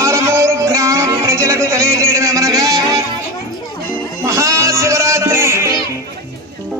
ఆలమూరు గ్రామ ప్రజలకు తెలియజేయడమేమనగా మహాశివరాత్రి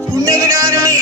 పుణ్యదినాన్ని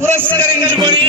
పురస్కరించుకొని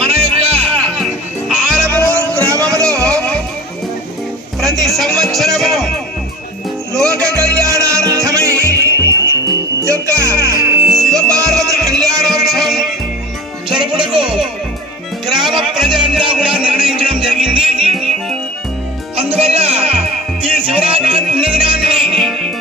మన యొక్క ఆలమూరు గ్రామంలో ప్రతి సంవత్సరము లోక కళ్యాణార్థమై యొక్క శివపార్వతి కళ్యాణోత్సవం జరుపుటకు గ్రామ ప్రజలంతా కూడా నిర్ణయించడం జరిగింది. అందువల్ల ఈ శివరాత్రి పుణ్యదినాన్ని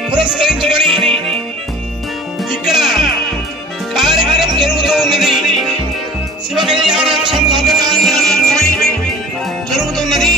పురస్కరించుకొని ఇక్కడ కార్యక్రమం జరుగుతూ ఉన్నది. శివ కళ్యాణోత్సవం లోక కళ్యాణార్థమై జరుగుతున్నది.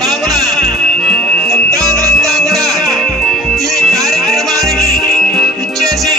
కావున భక్తాదులంతా కూడా ఈ కార్యక్రమానికి ఇచ్చేసి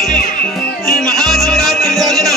ఈ మహాశివరాత్రి రోజున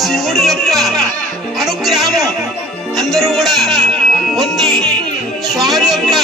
శివుడి యొక్క అనుగ్రహము అందరూ కూడా పొంది స్వామి యొక్క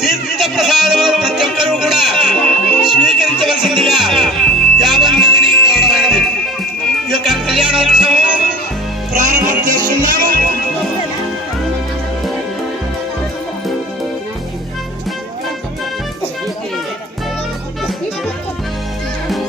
తీర్థ ప్రసాదము ప్రతి ఒక్కరూ కూడా స్వీకరించవలసిందిగా యావన్నదిని కోరమైనది. ఈ యొక్క కళ్యాణోత్సవం ప్రారంభం చేస్తున్నాము.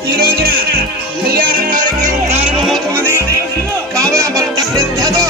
ఈ రోజున కళ్యాణ కార్యక్రమం ప్రారంభమవుతున్నది. కావున భక్త శ్రద్ధతో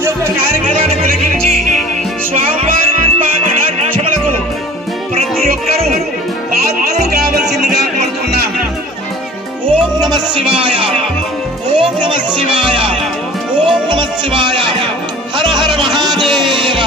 ఈ యొక్క కార్యక్రమాన్ని తిలకించి స్వామివారి కటాక్షములకు ప్రతి ఒక్కరూ పాత్రలు కావలసిందిగా కోరుతున్నాం. ఓం నమః శివాయ, ఓం నమః శివాయ, ఓం నమః శివాయ. హర హర మహాదేవ,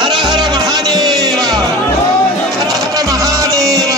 హర హర మహాదేవ, హర హర మహాదేవ.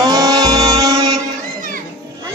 ఓం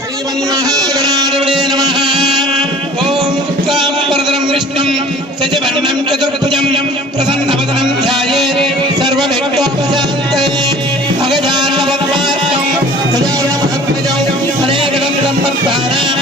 శ్రీమన్మహాగణాధిపతే నమః. ఓం శుక్లాంబరధరం విష్ణుం శశివర్ణం చతుర్భుజం ప్రసన్నవదనం ధ్యాయేత్ సర్వవిఘ్నోపశాంతయే. అగజాననపద్మార్కం గజాననమహర్నిజం అనేకదంతం పద్మానాం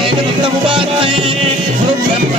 ఏకదంతముపాస్మహే. గురుబ్రహ్మ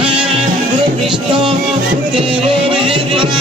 గురుర్విష్ణు గురుదేవో మహేశ్వరः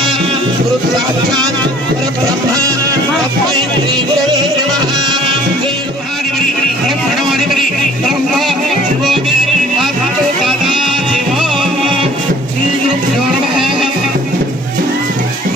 గురుసాక్షాత్ పరబ్రహ్మ తస్మై శ్రీగురవే నమః. శ్రీ గురుహాధిపతి బ్రహ్మణోధిపతి బ్రహ్మ శివో మే అస్తు సదా శివో. శ్రీ గురుభ్యో నమః.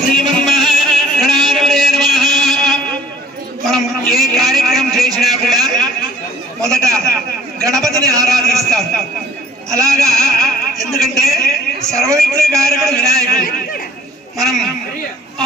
శ్రీమన్మహాగణాధిపతే నమః. మనం ఏ కార్యక్రమం చేసినా కూడా మొదట గణపతిని ఆరాధిస్తాం. అలాగా ఎందుకంటే సర్వవిఘ్నకారకుడు వినాయకుడు. మనం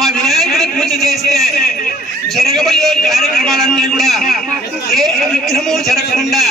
ఆ వినాయకుడి పూజ చేస్తే జరగబోయే కార్యక్రమాలన్నీ కూడా ఏ విఘ్నము జరగకుండా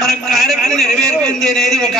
మన కార్యక్రమం నెరవేరుతుంది అనేది ఒక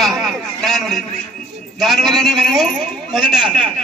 నానుడి. దానివల్లనే మనము మొదట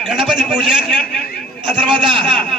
గణపతి పూజ, ఆ తర్వాత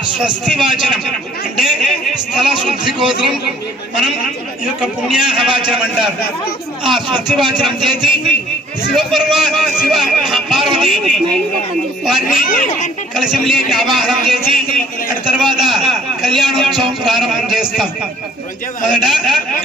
స్వస్తి వాచనం అంటే స్థల శుద్ధి కోసం మనం ఈ యొక్క పుణ్యాహవాచనం అంటారు. ఆ స్వస్తి వాచనం చేసి శివ పార్వతి వారిని కలశంలోకి ఆవాహనం చేసి ఆ తర్వాత కళ్యాణోత్సవం ప్రారంభం చేస్తాం. మొదట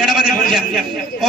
గణపతి పూజ.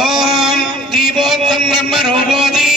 ఓం దీపోత్తం బ్రహ్మ రూపోది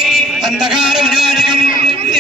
అంధకార వినాశకం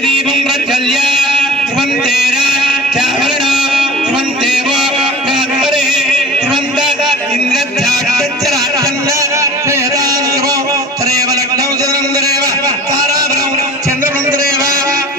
దీపం ప్రజ్వల్య ధ్రువంతేన చావరణ ధ్రువంతేవో ప్రాత్పరే ధ్రువంత ఇంద్రధ్యాక్షరాజన్న శ్రేయదానివో తరేవ లగ్నం చంద్రదేవ తారాబలం చంద్రబలందేవ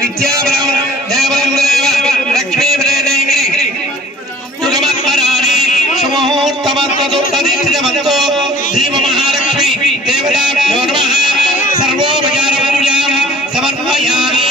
విద్యాబలం దేవలందేవ లక్ష్మీబలేదేవి యుగమత్మరాణి సుముహూర్తమత్వతో తదిత్యమంతో జీవ మహాలక్ష్మి దేవతాభ్యో నమః. సర్వోపచార పూజాం సమర్పయామి.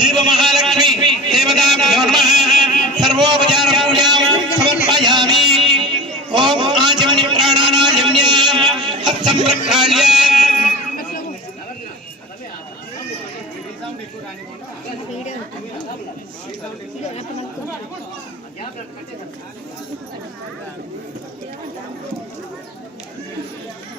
జీవ మహాలక్ష్మి దేవతాభ్యో నమః. సర్వోపచార పూజాం సమర్పయామి. ఓం ఆచమని ప్రాణానాయమ్య హస్తం ప్రక్షాళ్య.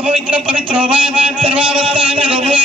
अपवित्रं पवित्रो वा सर्वावस्थांगो वा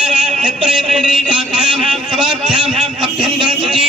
यत्परे पुंडरीकाक्षां सवाभ्याम् अभ्यन्तरं शुचि.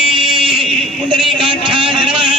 पुंडरीकाक्षाय नमः.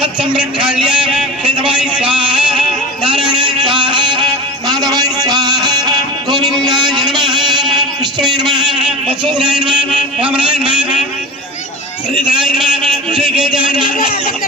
हत्संरक्षाళ్య केशवाय स्वाहा, नारायणाय स्वाहा, माधवाय स्वाहा, गोविन्दाय नमः. विष्णुवे नमः, वसुदेवाय नमः, वामनाय नमः, श्रीधराय नमः, ऋषिकेशाय नमः,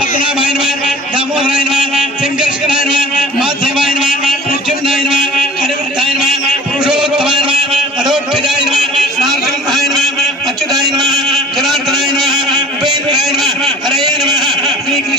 पद्मनाभाय नमः, दामोदराय नमः, शंकरशंकराय नमः, माधवाय नमः, प्रद्युम्नाय नमः, हरिवृद्धाय नमः, पुरुषोत्तमाय नमः, अधोक्षजाय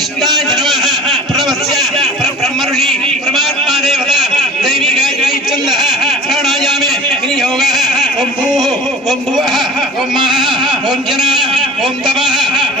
विष्णाय नमः प्रणवस्य परब्रह्मऋषि परमात्मा देवता दैवी गायत्री छन्दः प्राणायामे विनियोगः ओम भूः ओम भुवः ओम महः ओम जनः ओम तपः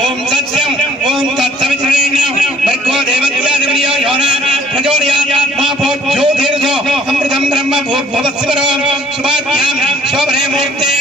ओम सत्यम् ओम तत्सवितुर्वरेण्यं भर्गो देवत्या देवयो यो नः प्रचोदयात् मा ज्योतिर्षो अमृतं ब्रह्म भूर्भुवस्वरो शुभाभ्यां शोभने मूर्ते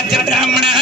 अद्य ब्राह्मणः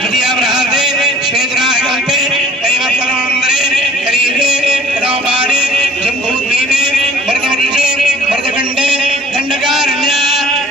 द्वितीया प्रहार्ते श्वेतरागल्पे दैवस्वरोन्दरे करीगे कदौपाडे जम्बूद्वीपे भरतवर्षे भरतखण्डे दण्डकारण्य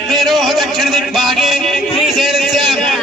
मेरोः दक्षिणदिग्भागे श्रीशैलस्य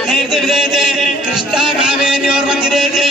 नैर्दिविदेते कृष्णाकावेर्योर्मध्यदेते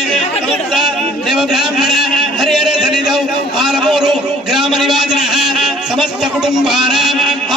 देवब्राह्मण हरिहरे सन्निधौ आलमूरु ग्रामनिवासिनः समस्त कुटुम्बानां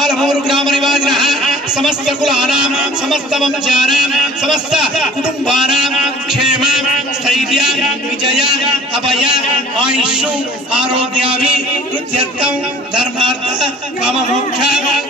आलमूरु ग्रामनिवासिनः समस्त कुलानां समस्त वंशानां समस्त कुटुम्बानां क्षेम स्थैर्य विजय अभय आयुष्षु आरोग्याभिवृद्ध्यर्थं धर्मार्थ काममोक्ष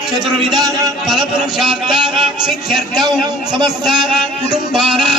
चतुर्विध फलपुरुषार्थ सिद्ध्यर्थं समस्त कुटुम्बानां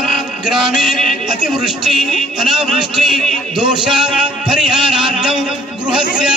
ग्रामे अतिवृष्टि अनावृष्टि दोष परिहारार्थं गृहस्य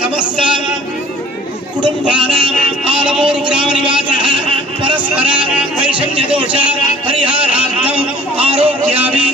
समस्त कुटुम्बानां आलमूरु ग्रामनिवासिनः परस्पर वैषम्य दोष परिहारार्थं आरोग्याभि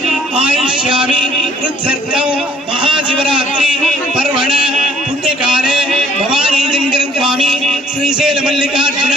आयुष्याभि वृद्ध्यर्थं महाशिवरात्रि पर्वण पुण्यकाले भवानी शंकर स्वामी श्रीशैल मल्लिकार्जुन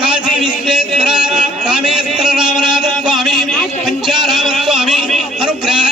काशी विश्वेश्वर रामेश्वर रामनाथ स्वामी पंचाराम स्वामी अनुग्रह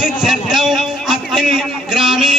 सिद्ध्यर्थं अस्मिन् ग्रामे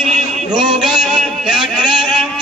रोग व्याघ्र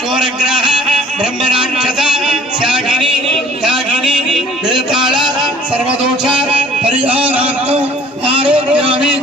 चोरग्रह ब्रह्मराक्षस स्यागिनी दागिनी बेताल सर्वदोष परिहारार्थं आरोग्यामि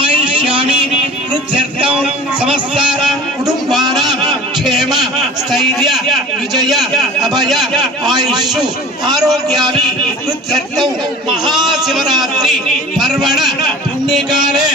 आयुष्यामि वृद्ध्यर्थं समस्त कुटुम्बानां क्षेम स्थैर्य विजय अभय आयुष्षु आरोग्याभि वृद्ध्यर्थं महाशिवरात्रि पर्वण पुण्यकाले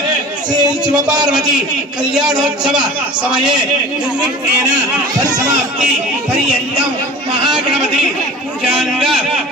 श्री शिवपार्वती कल्याणोत्सव समये निर्विघ्नेन परिसमाप्ति पर्यन्तं महागणपति पूजांग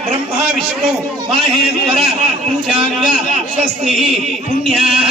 ब्रह्मा विष्णु महेश्वर पूजांग स्वस्ति पुण्याः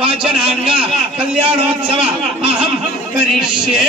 वाचनांग कल्याणोत्सव अहं करिष्ये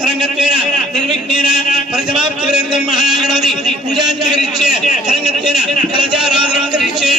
तरंगत्वेन निर्विघ्नेन परिसमाप्तिपर्यन्तं महागणपति पूजांच करिष्ये तरंगत्वेन कलचाराधनं करिष्ये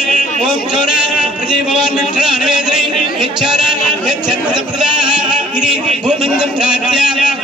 ओम चोर प्रदीपवान् विठ्ठल निवेदने यच्छार यच्छन्मतप्रदाः इति भूमन्दं प्रार्थ्य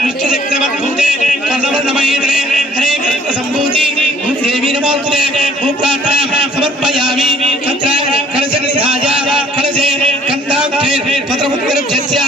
विष्णुचक्रमद्भूते कर्णवर्णमहेन्द्रे अनेक संभूति भूदेवी नमोस्तुते भूप्रार्थनां समर्पयामि तत्र कलशनिधाय कलशे कन्दाक्षे पत्रमुत्करस्य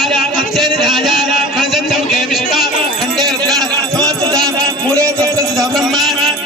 अत्यनिधाय कलशमुखे विष्णु खण्डे रुद्र समास्तुतां मूले तत्र ब्रह्म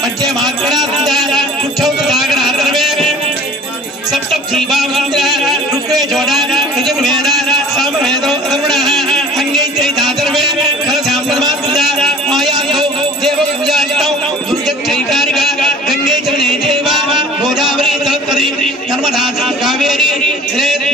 मध्ये मात्रणात्मदा कुक्षौ तथागणः सर्वे सप्तजीवामन्द्र ऋग्वे जोड़ा यजुर्वेद सामवेदो अथर्वणः अंगे चैतादर्वे कलशां परमात्मदा मायातो देवो पूजायितो दुर्गच्छैकारिका गंगे चरणे चैव गोदावरी सरस्वती नर्मदा कावेरी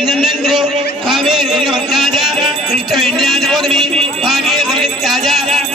नन्नङ्गो कावेरी नमस्याज कृष्णवेण्याज गोदमी भागे समित्याज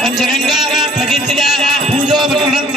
पंचगंगा प्रकीर्तिजा पूजोपकरणं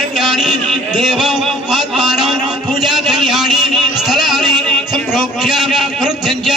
देवो आत्मानो पूजा कल्याणी स्थलानि संप्रोक्ष्य वृद्ध्यञ्च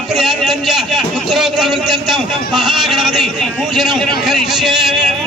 अपर्याप्तञ्च उत्तरोत्तरवृद्ध्यर्थं महागणपति पूजनं करिष्ये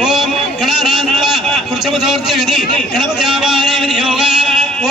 ओम गणानान्त्वा कुर्चमतोर्जगति गणपत्यावाहने विनियोगः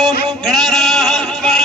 ओम गणानान्त्वा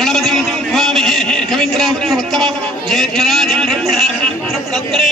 गणपतिं वामहे कविन्द्रवत्तमं ज्येष्ठराजं ब्रह्मणः ब्रह्मणोत्तरे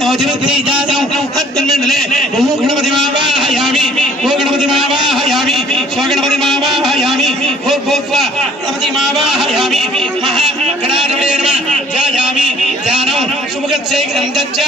नवजिवती जातं अत्तन्मण्डले भू गणपतिमावाहयामि भू गणपतिमावाहयामि स्वगणपतिमावाहयामि भूर्भूत्वा गणपतिमावाहयामि महागणाधिपते नमः ध्यायामि ध्यानं सुमुखस्यैकं तच्च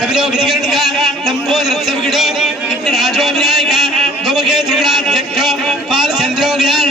कपिलो गिरिकर्णिका लम्बोदरत्सविकिडो विघ्नराजो विनायक गोमुखे त्रिगुणाध्यक्षो पालचन्द्रो ज्ञान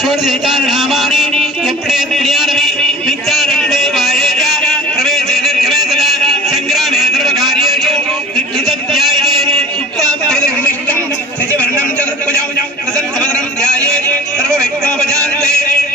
षोडशैतानि नामानि यप्पडे त्रियानवि विद्यारम्भे वायेज प्रवेशे निर्गमेतन संग्रामे सर्वकार्येषु विद्युतध्याये शुक्लां प्रतिर्मिष्टं शशिवर्णं चतुर्भुजं प्रसन्नवदनं ध्यायेत् सर्वविघ्नोपशान्ते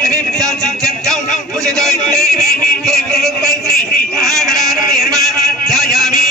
अभिप्रासिद्ध्यर्थं पूजितो इत्येवि हे गुरुपैत्री महागणाधिपते नमः ध्यायामि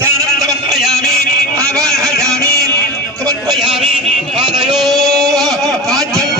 ध्यानं समर्पयामि आवाहयामि समर्पयामि पादयोः पाद्यं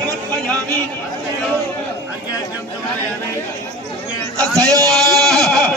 समर्पयामि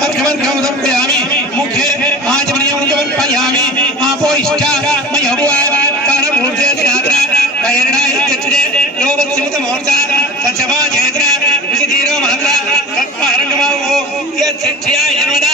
अर्घवर्घं समर्पयामि मुखे आचमनीयं समर्पयामि आपो इष्टा मयहुआ कारणमूर्ते दिनाद्रा कैरणाय गच्छते योगसिमुतमोर्चा सचमा जयद्रा विचितीरो मात्रा तत्पारंगमावो यच्छ्रिया यन्वदा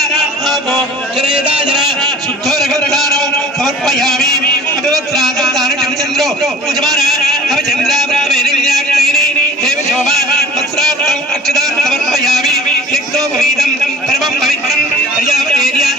आपो जनेदा जना शुद्धोरघर्तारो समर्पयामि अभिवक्त्रादानचन्द्रो पूजमाना अभिचन्द्रावैरिण्याग्नैः देवशोभा वस्त्रार्थम् अक्षतां समर्पयामि यज्ञोपवीतं सर्वं पवित्रं पर्यावरेर्या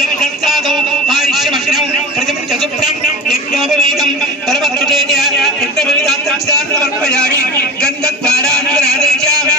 जगत्साधौ आयुष्यमग्नौ प्रजं यज्ञोपवीतं सर्वकृतेज्य यज्ञोपवीताक्षतां समर्पयामि गन्धद्वारान्तरादेशामि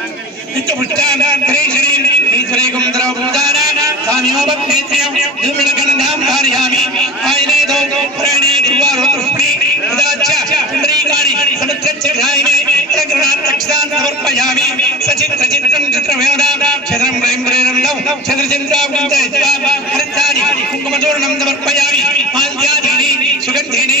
नित्यपुष्टां हरेशरीं ईश्वरेकं द्रवभूतानां साम्योपनेत्र्यं धूमिलगन्धां धारयामि आयनेदौ प्रणे ध्रुवारोतृष्णे तदाच पुण्डरीकाणि समुद्रस्य घ्रायमे प्रगृहात्क्षतां समर्पयामि सचित्रचित्रं चित्रव्योदां छद्रं प्रेम्प्रेरन्दं छद्रचन्द्रावृन्दयित्वा हरितानि कुङ्कुमचूर्णं समर्पयामि माल्यादीनि सुगन्धीनि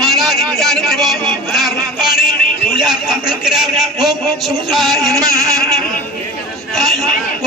मालादित्यानि त्रिवो पदार्थानि पूजार्थं प्रकृत्यामि ॐ सुमुखाय नमः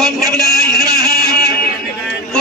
ॐ कमलाय नमः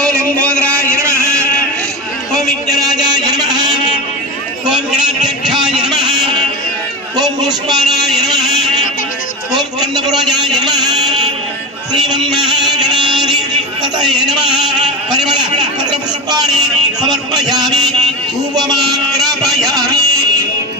ॐ लम्बोदराय नमः ॐ विघ्नराजाय नमः ॐ गणाध्यक्षाय नमः ॐ पुष्पाणाय नमः ॐ स्कन्दपुरोजाय नमः श्रीमन्महागणाधिपतये नमः परिमल पत्रपुष्पाणि समर्पयामि धूपमाग्रापयामि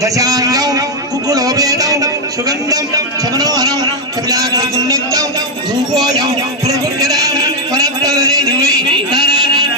दशाङ्गौ कुकुलोपेतौ सुगन्धं समनोहरं कपिलाकृतिर्नित्यौ धूपोऽयं प्रगुर्गदां वनप्रदे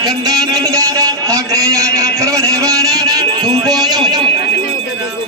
गन्धान्विदार आग्रेय सर्वदेवानां धूपोऽयं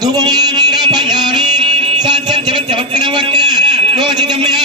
धूपमाग्रापयामि सात्यजगज्जवक्नवक्न रोचितमया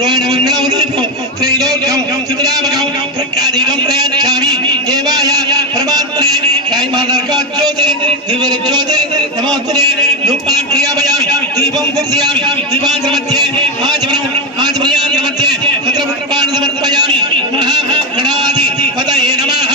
रोहिणमङ्गलमुदीपं त्रैलोक्यं सुतरामकं प्रख्यादीपं प्रयच्छामि देवाय परमात्मने कायमानर्काज्योति दिव्यज्योति नमोस्तुते धूपाक्रियापयामि दीपं कुर्सयामि दीपान्तर्मध्ये आचमनीयान्तर्मध्ये तत्र पुष्पाणि समर्पयामि महागणाधिपतये नमः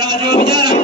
राजो विचारं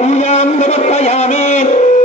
पूजां समर्पयामि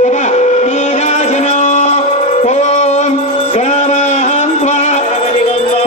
तथा नीराजनो ॐ गणानां त्वा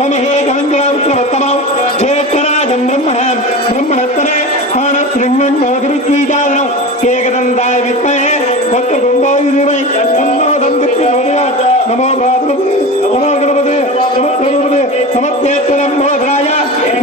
ओमहे गङ्गापुत्रवत्तमौ ज्येष्ठराजं ब्रह्मणस्तरे हाणशृण्वन् मोदरिद्वीजारणौ एकदन्ताय विद्महे वक्रतुण्डाय धीमहि तन्नो दन्तिप्रचोदयात् नमो भगवते नमो गणपते नमो प्रभुपते समत्तेत्तरं मोदराय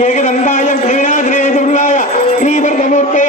एकदन्ताय श्रीनाथने दुर्गाय श्रीवर्धमूर्ते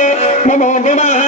नमो नमः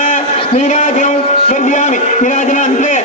नीराजनं सर्वयामि नीराजनान्तरे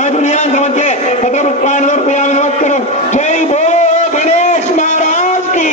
आचमनीयान्तर्मध्ये पत्रपुष्पाणि समर्पयामि नमस्कारं जय बोलो गणेश महाराज की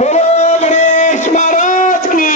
बोलो गणेश महाराज की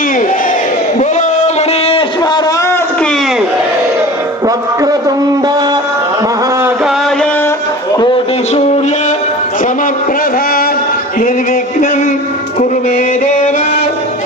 बोलो गणेश महाराज की वक्रतुंड महाकाय कोटि सूर्य समप्रभा निर्विघ्नं कुरु मे देव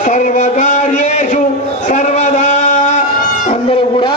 सर्वकार्येषु सर्वदा అందరూ కూడా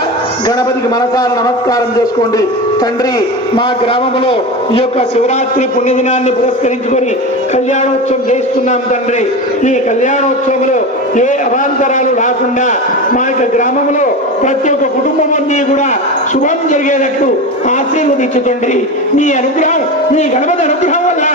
గణపతికి మనసార నమస్కారం చేసుకోండి. తండ్రి మా గ్రామంలో ఈ యొక్క శివరాత్రి పుణ్యదినాన్ని పురస్కరించుకొని కళ్యాణోత్సవం చేస్తున్నాం తండ్రి. ఈ కళ్యాణోత్సవంలో ఏ అవాంతరాలు రాకుండా మా యొక్క గ్రామంలో ప్రతి ఒక్క కుటుంబం అన్ని కూడా శుభం జరిగేటట్టు ఆశీర్వదించు తండ్రి. నీ అనుగ్రహం నీ గణపతి అనుగ్రహం వల్ల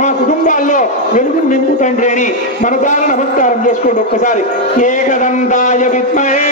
మా కుటుంబాల్లో వెలుగును నింపు తండ్రి అని మనసార నమస్కారం చేసుకోండి. ఒక్కసారి ఏకదంతాయ విద్మహే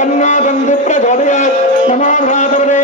तन्नो दन्ति प्रचोदयात् नमो भ्रातृवे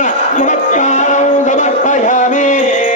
नमस्कारं समर्पयामि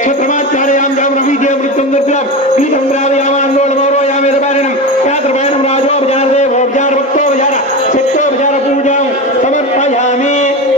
क्षत्रमाचार्यां जाम्रवीद्यां मृत्युं निर्जलं बीजं द्रावयामान्दोलमौरोयामि रपारणं यात्रपायनं राजोपचारदेवोपचारभक्तोपचार शक्तोपचार पूजां समर्पयामि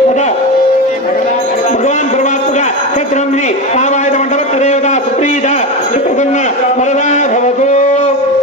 तथा भगवान परमात्मा का छत्रं श्री आवाहित मंडपस्थ देवता सुप्रीता सुप्रसन्न वरदा भवतु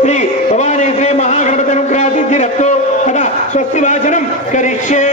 श्री भवानी श्री महागणपति अनुग्रह सिद्धिरस्तु तथा स्वस्ति वाचनं करिष्ये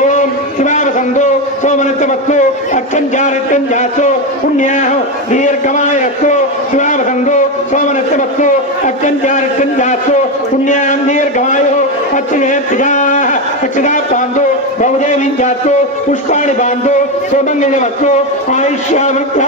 ओम शिवावसंतो सोमनत्यवस्तु अक्षंजारक्षंजासो पुण्याः दीर्घमायस्तु शिवावसंतो सोमनत्यवस्तु अक्षंजारक्षंजासो पुण्यां दीर्घमायो अच्युते पिताः अक्षता बांधो बहुदेवी जातो पुष्पाणि बांधो सौमंगल्यवत्तो आयुष्यामृत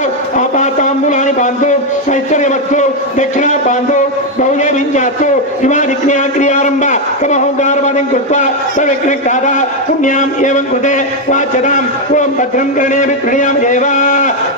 आपातांबुलानि बांधो ऐश्वर्यवत्तो दक्षिणा बांधो बहुदेवी जातो हिमादिक्रिया क्रियारंभ तमहोंकारवादं कृत्वा सविघ्नकादा पुण्याम एवं कृते वाचदाम ओम भद्रं कर्णेभिः प्रणयामि देवा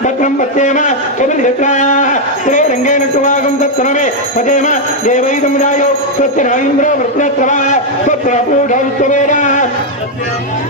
भद्रं पश्येम चतुर्भुजा रंगेन सुवागं तत्सर्वे पदेम देवैदं जायो स्वस्य राजेन्द्रो वृत्रस्रवा स्वप्रपूढौत्तवेरा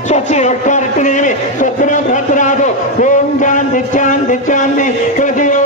स्वस्य रक्तारत्नेमि स्वस्तिनो प्रार्थनादो ओम शान्ति शान्ति शान्ति कृतयो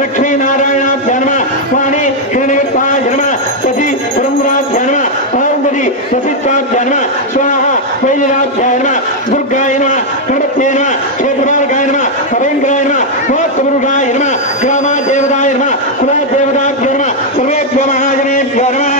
लक्ष्मी नारायणाभ्यां नमः वाणी हिरण्यगर्भाय नमः सती परम्पराभ्यां नमः पार्वती वसिष्ठाभ्यां नमः स्वाहा वैदिकाभ्यां नमः दुर्गाय नमः गणपतये नमः क्षेत्रपालकाय नमः अभयंकराय नमः मोक्षपुरुषाय नमः ग्रामदेवताय नमः कुलदेवताभ्यो नमः सर्वेभ्यो महाजनेभ्यो नमः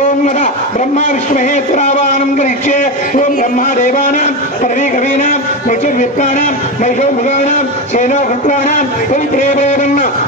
ओम नमः ब्रह्मा विष्णुमहेश्वरावाहनं करिष्ये ओम ब्रह्मादेवानां सर्वकवीनां वैश्ववित्तानां नैषोभुगानां सेनोभुत्राणां पवित्रे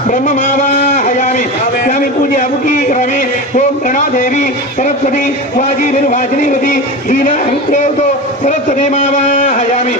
ब्रह्ममावाहयामि यामि पूज्य मुखी क्रमे ओम प्रणो देवी सरस्वती वाजी विरुवाचिनीवती हीना अमित्रेवतो सरस्वती मावाहयामि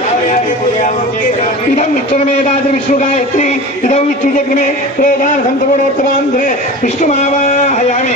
इदं विष्णुमेधाद्रि विष्णुगायत्री इदं विष्णुजग्ने त्रेदान संतगुणोत्तमान्ध्रे विष्णुमावाहयामि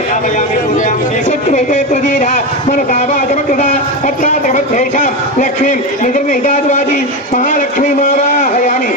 सत्यमेते प्रदीरा मनसावाचमकृता अत्रातमध्येषां लक्ष्मीं निजर्मेधाद्वादी महालक्ष्मी मावाहयामि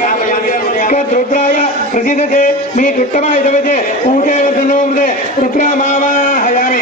रुद्राय प्रसिद्धते मी कृष्णमाय जगते पूजे वसनोमते रुद्रामावाहयामि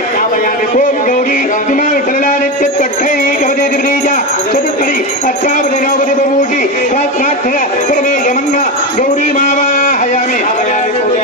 ओम गौरी इमामि सरलानित्यत्तक्षै कवचे दिव्रीजा चतुर्परि अष्टावधि नववधि बभूषि सहस्राक्षर परमे यमन्ना गौरी मावाहयामि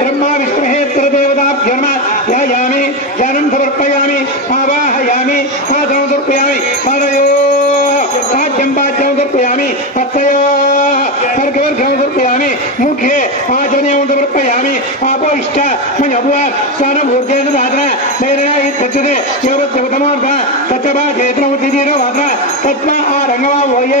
ब्रह्मा विष्णुमहेश्वर देवताभ्यो नमः ध्यायामि ध्यानं समर्पयामि आवाहयामि आसनं समर्पयामि पादयोः पाद्यं पाद्यं समर्पयामि हस्तयोः अर्घ्यवर्घ्यं समर्पयामि मुखे आचमनीयं समर्पयामि आपो इष्ट मञ्जबुवा स्नानमूर्तेन दात्रा नैरणा इत्यच्युते योगदेवतमोर्धा तच्चभा चेतनमुचिदीनो वात्रा तस्मा आरङ्गवा वोये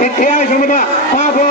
तिथ्या शुमिता आपो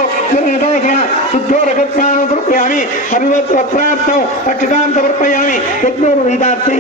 निर्दोषेण शुद्धोरगस्नानं समर्पयामि अभिवस्त्रप्राप्तौ अक्षतां समर्पयामि यज्ञोपवीतार्थी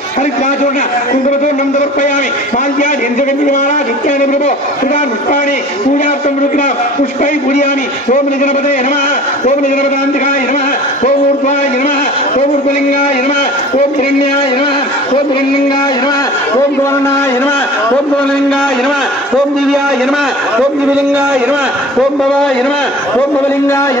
हरिद्राचूर्ण कुङ्कुमचूर्णं समर्पयामि माल्यादिन्द्रगन्धिमालादित्यानि प्रभो सुधान् पुष्पाणि पूजार्थं रुद्रां पुष्पैः पूजयामि ओम निजनपतये नमः ओम निजनपदान्तिकाय नमः ओम ऊर्ध्वाय नमः ओम ऊर्ध्वलिङ्गाय नमः ओम हिरण्याय नमः ओम हिरण्यलिङ्गाय नमः ओम सुवर्णाय नमः ओम सुवर्णलिङ्गाय नमः ओम दिव्याय नमः ओम दिव्यलिङ्गाय नमः ओम भवाय नमः ओम भवलिङ्गाय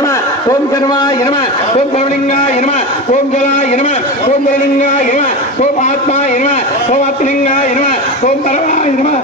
नमः ओम सर्वाय नमः ओम सर्वलिङ्गाय नमः ओम जलाय नमः ओम जललिङ्गाय नमः ओम आत्माय नमः ओम आत्मलिङ्गाय नमः ओम परमाय नमः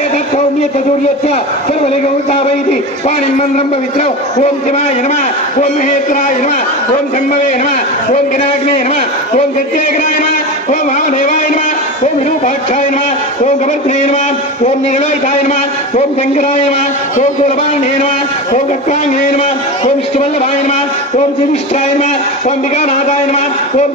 एतत् सौम्यचतुर्यस्य सर्वलिङ्गमुतावैति पाणिं मन्त्रं पवित्रौ ओम शिवाय नमः ओम महेश्वराय नमः ओम शम्भवे नमः ओम गणाग्ने नमः ओम सत्यग्नाय नमः ओम वामदेवाय नमः ओम विरूपाक्षाय नमः ओम कवर्तने नमः ओम नीलोहिताय नमः ओम शंकराय नमः ओम सुलभाण्ये नमः ओम कक्काङ्गे नमः ओम विष्णुवल्लभाय नमः ओम श्रीविष्ठाय नमः ओम विकानाथाय नमः ओम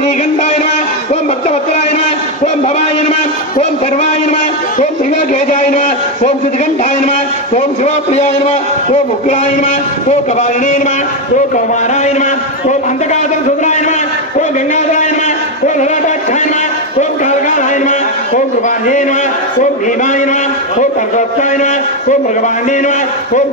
श्रीकण्ठाय नमः ओम भक्तवत्सलाय नमः ओम भवाय नमः ओम सर्वाय नमः ओम श्रीनाथेजाय नमः ओम श्रीकण्ठाय नमः ओम शिवप्रियाय नमः ओम उग्राय नमः ओम कपालिने नमः ओम कौमाराय नमः ओम अंधकादर सुदराय नमः ओम गंगाधराय नमः ओम ललाटाक्षाय नमः ओम कालकालाय नमः ओम कृपाण्ये नमः ओम भीमाय नमः ओम परदोत्ताय नमः ओम भगवान्ये नमः ओम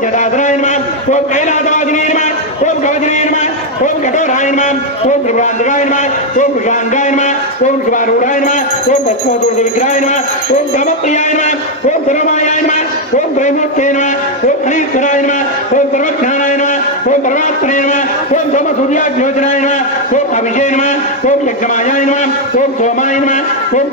जटाधराय नमः ओम कैलासवासिने नमः ओम कवचने नमः ओम कठोराय नमः ओम त्रिपुरान्तकाय नमः ओम कुशाङ्गाय नमः ओम शिवारूढाय नमः ओम भस्मोदूर्धविग्रहाय नमः ओम धर्मप्रियाय नमः ओम धर्मायाय नमः ओम त्रैमूर्ते नमः ओम हरीश्वराय नमः ओम सर्वज्ञानाय नमः ओम परमात्मने नमः ओम सोमसूर्याग्निहोत्राय नमः ओम अभिषे नमः ओम यज्ञमायाय नमः ओम सोमाय नमः ओम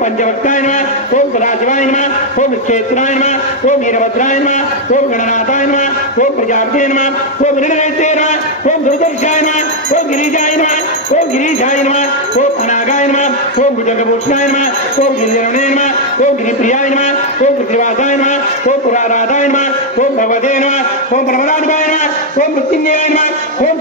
पंचभक्ताय नमः ओम सदाशिवाय नमः ओम क्षेत्राय नमः ओम वीरभद्राय नमः ओम गणनाथाय नमः ओम प्रजापते नमः ओम निर्णयते नमः ओम दुर्दर्शाय नमः ओम गिरिजाय नमः ओम गिरीशाय नमः ओम अनागाय नमः ओम भुजगभूषणाय नमः ओम गिरिजरणे नमः ओम गिरिप्रियाय नमः ओम पृथ्वीवासाय नमः ओम पुराराधाय नमः ओम भगवते नमः ओम परमराधिपाय नमः ओम मृत्युंजयाय नमः ओम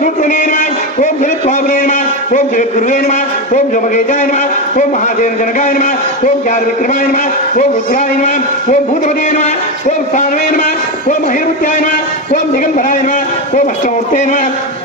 सूत्रने नमः ओम जगत्स्वामिने नमः ओम जगद्गुरुवे नमः ओम जोमकेशाय नमः ओम महादेवजनकाय नमः ओम चारुविक्रमाय नमः ओम रुद्राय नमः ओम भूतपते नमः ओम स्थानवे नमः ओम महिर्मुत्याय नमः ओम दिगंबराय नमः ओम अष्टमूर्ते नमः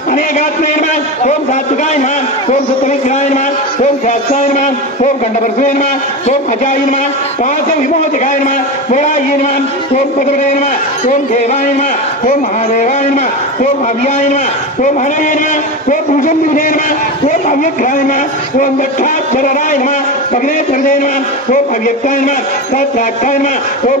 अनेकात्मने नमः ओम सात्विकाय नमः ओम सत्यविग्रहाय नमः ओम శాస్త్రాయ నమః ఓం కంఠపరశువే నమః ఓం అజాయ నమః పాస విమోచకాయ నమః ఓరాయ నమః ఓం పదవే నమః ఓం దేవాయ నమః ఓం మహాదేవాయ నమః ఓం అవ్యాయ నమః ఓం హరయ నమః ఓం భుజంబిదే నమః ఓం అవ్యగ్రాయ నమః ఓం దక్షాక్షరాయ నమః భగ్నేశ్వరదే నమః ఓం అవ్యక్తాయ నమః తత్రాక్షాయ నమః ఓం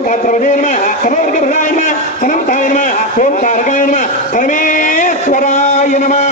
గాత్రవదే నమః సమవర్గభృదాయ నమః అనంతాయ నమః ఓం తారకాయ నమః పరమేశ్వరాయ నమః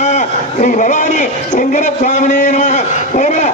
శ్రీ భవాని శంకర స్వామినే నమః పరమల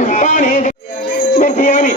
పుష్పాణి దర్శయామి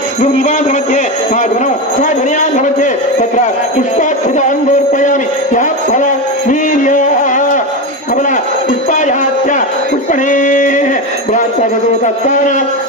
मध्ये माधुर्यां मध्ये तत्र पुष्पाक्षितान् समर्पयामि यः फल वीर्यः अबल पुष्पायाश्च पुष्पणे भ्रातृदूतस्थान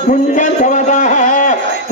मुञ्जन्तवतः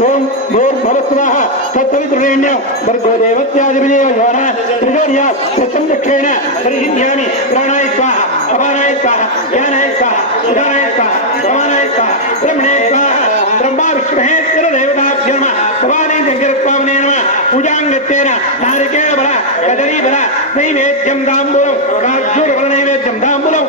ओम भूर्भुवस्वः तत्सवितुर्वरेण्यं भर्गो देवत्यादिदेव योना त्रिजोर्या सत्यं दक्षेण परिहिन्यामि प्राणाय स्वाहा अपानाय स्वाहा ज्ञानाय स्वाहा उदानाय स्वाहा समानाय स्वाहा ब्रह्मणे स्वाहा ब्रह्मा विष्णुहेश्वर देवताभ्यो नमः भवानी शंकरस्वामिने नमः पूजांगत्तेन नारिकेल बल कदली बल नैवेद्यं ताम्बूलं राजूर बल नैवेद्यं ताम्बूलं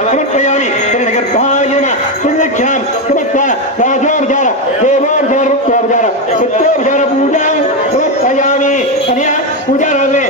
समर्पयामि श्रीनगर्भाय नमः सुरक्षां समस्त राजोपचार देवोपचार रुक्तोपचार सत्योपचार पूजां समर्पयामि अन्या पूजा रात्रे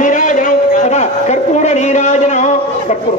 नीराजनं तथा कर्पूर नीराजनं कर्पूर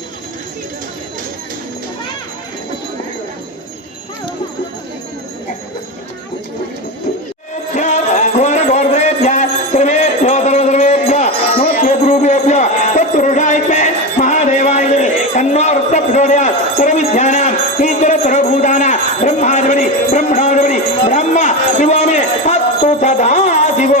ब्रह्माधिपति ब्रह्मणाधिपति ब्रह्म शिवो मे अस्तु तथा शिवो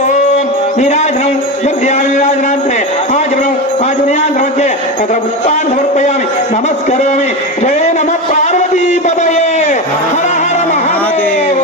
नीराजनं दर्शयामि नीराजनान्ते आचमनं आचमनीयान् मध्ये तत्र पुष्पान् समर्पयामि नमस्करोमि जय नमः पार्वतीपतये हर हर महादेव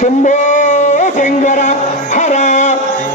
शम्भो शंकर हर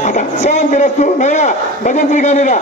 अत शान्तिरस्तु नया भजन्ति गणिरा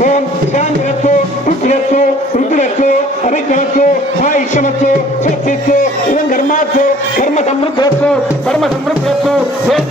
ओम शान्तिरस्तु पुष्टिरस्तु रुद्रस्तु अभिज्ञमस्तु आयुष्यमस्तु शक्तिस्तु इदं कर्मास्तु कर्म समृद्धिरस्तु कर्म समृद्धिरस्तु वेद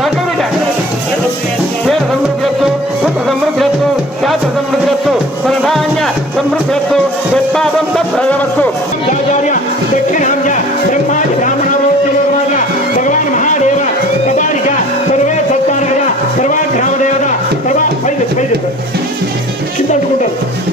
समृद्धिरस्तु पुत्र समृद्धिरस्तु शास्त्र समृद्धिरस्तु धनधान्य समृद्धिरस्तु यत्पादं तत्प्रजमस्तु आचार्य दक्षिणां च ब्रह्मादि ब्राह्मणोत्तमोर्वाद भगवान् महादेव कदारिक सर्वे सत्तानय सर्वाग्रामदेवता सर्वा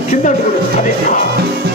కింద అదే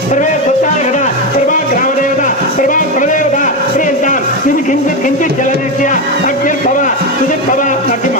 సర్వే సత్తానగత సర్వా గ్రామదేవత సర్వా కులదేవత శ్రీయంతాం ఇది కించిత్ జలనిత్య అగ్నిర్భవ సుజిద్భవ నటిమ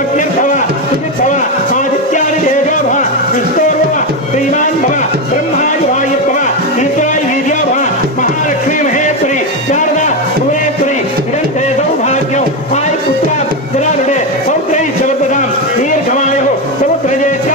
అగ్నిర్భవ సుజిద్భవ ఆదిత్యాది తేజో భవ విష్ణోర్భవ శ్రీమాన్ భవ బ్రహ్మాది వాయుర్భవ నేత్రాది వీర్యో భవ మహాలక్ష్మీ మహేశ్వరి శారదా భువనేశ్వరి నిరంతే సౌభాగ్యం ఆయ పుత్ర జలాలుడే పౌత్రై శవదాం దీర్ఘమాయు సముద్రజేష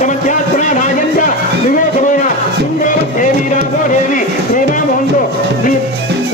సమధ్యాత్మ రాజేంద్ర వివేకమైన సుందర దేవి రాఘో దేవి హేమా మహంతో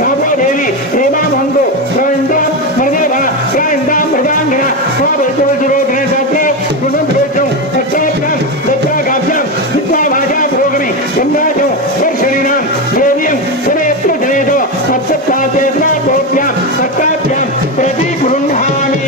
రాఘో దేవి హేమా మహంతో ప్రవేంద్రం మృదేవ ప్రాయందాం మృదాంగన స్వాభైతోజురోధన శాస్త్రే పునఃప్రేక్షం పశ్చాత్రం దత్తాగాభ్యాం విద్వాభాషా పురోగమి సంరాజం దర్శనీనాం దేవ్యం జనయత్ర జనేతో అత్తత్తాచేతనా గోభ్యాం అత్తాభ్యాం ప్రతి గృహామి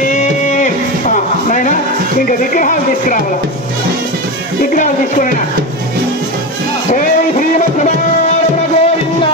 నాయన ఇంకా విగ్రహాలు తీసుకురావాలా విగ్రహాలు తీసుకున్నా శ్రీమద్రమాణ గోవింద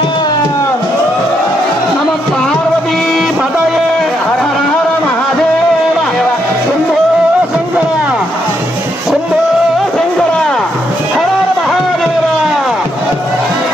నమ పార్వతీ పతయే హర హర మహాదేవ శంభో శంకర శంభో శంకర హర హర మహాదేవ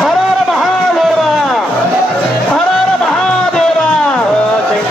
హర హర మహాదేవ హర హర మహాదేవ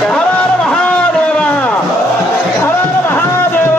హర హర మహాదేవ హర హర మహాదేవ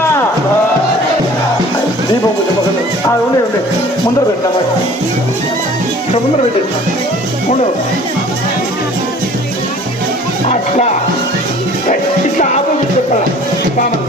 దీపం అది ఉండే ముందర పెట్టా ముందర పెట్టి ఉండు అట్లా ఇట్లా ఆపోజిట్ పెట్టాలా పామని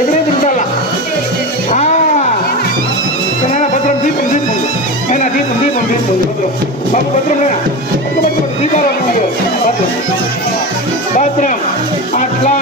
ఎదురైతే ఉండాలా భద్రం దీపం దీపం ఉంది అయినా దీపం దీపం దీపం ఉంది భద్రం బాబు భద్రం భద్రం దీపారాధన భద్రం భద్రం అట్లా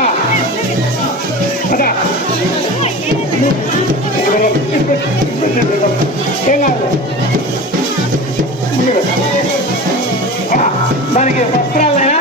అదా ఏం కాదు వస్త్రాలైనా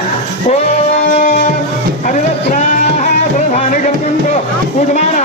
ఓం హరివస్త్రాన్ని గంటుందో పూజమాన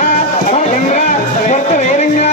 చంద్ర కొత్త వేరంగా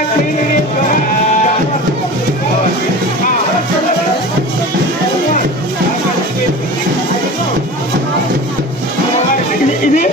ఇది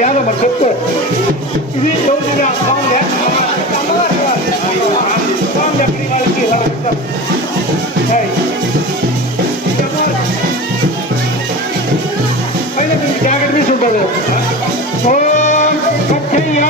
యాదవ్ మరి చెప్తే ఇది బాగుంది వాళ్ళకి పైన జాకెట్ తీసి ఉంటుంది ఓం సత్యయ్య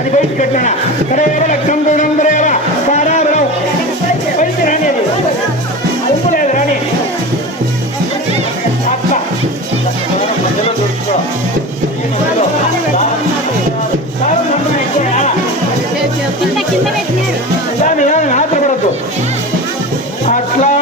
అది బయటికి కట్టినా కరేవ లక్షం దూరం రేవ పారాబరం బయటికి రాని అది ఉప్పు లేదు రాని అక్క ఆత్రపడద్దు అట్లా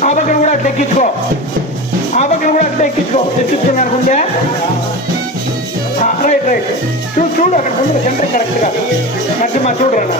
ఆ పక్కన కూడా అట్లా ఎక్కించుకో ఆ పక్కన కూడా అట్లా ఎక్కించుకుని అనుకుంటే రైట్ రైట్ చూడు అక్కడ ముందు సెంటర్ కరెక్ట్ గా నరసింహ చూడరా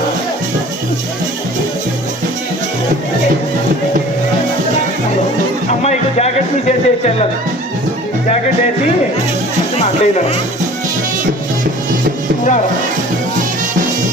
అమ్మాయికి జాకెట్ మీద వేసేసి వెళ్ళదు జాకెట్ వేసి అట్లా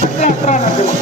అట్లా అట్లా నరసింహ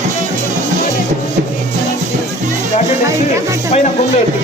జాకెట్ వేసి పైన పుంగు వేసి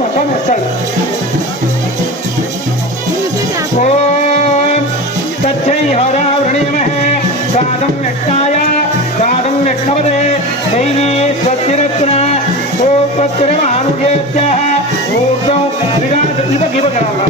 మొత్తం వస్తాడు ఓం తచ్చై హోరావృణీమహే సాధం యక్షాయ సాధం యక్షవదే దైవీ స్వస్తిరత్న ఓపత్తిరమానుజేత్య ఊర్ధ్వం విరాజ ఇవ్వగలరా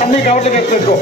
అన్ని కవర్లకి వేసుకో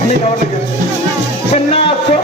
అన్ని కవర్లకి చిన్నాస్తు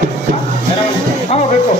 పెట్టు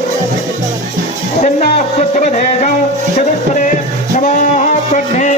చిన్నాస్తుదేశం చతుస్పరే నమాహ్నే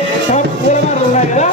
పూలమాలు ఉన్నాయి కదా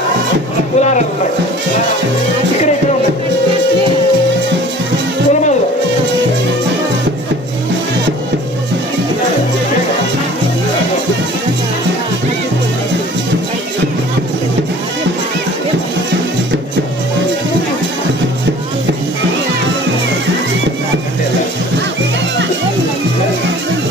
పూలారాలు ఉన్నాయి ఇక్కడ ఇక్కడ ఉన్నాయి పూలమాలు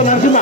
నరసింహ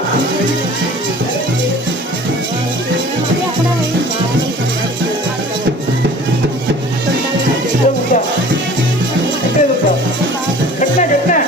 కట్నా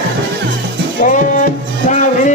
ఓం సాధం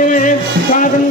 సాధం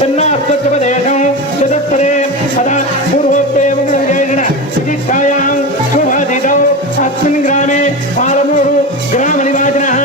చిన్నాస్తదేశం చతుస్పరే సదా పూర్వోత్తేజన విధిష్టాయాం శుభాదితౌ అస్మిన్ గ్రామే పాలమూరు గ్రామ నివాసినః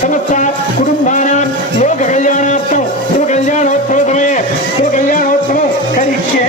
సమస్త కుటుంబానాం లోక కళ్యాణార్థం శుభ కళ్యాణోత్సవ సమయే శుభ కళ్యాణోత్సవం కరిష్యే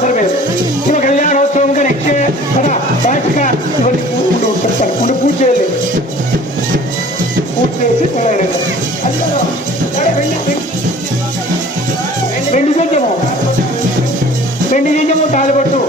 సర్వే శుభ కళ్యాణోత్సవం కరిష్యే కదా వాటిక చెప్తాను పూజ చేయలేదు పూజ చేసి వెండి చెయ్యము తాలిపట్టు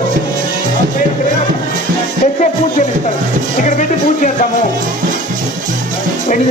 తెచ్చే పూజ చేస్తాడు ఇక్కడ పెట్టి పూజ చేస్తాము వెండి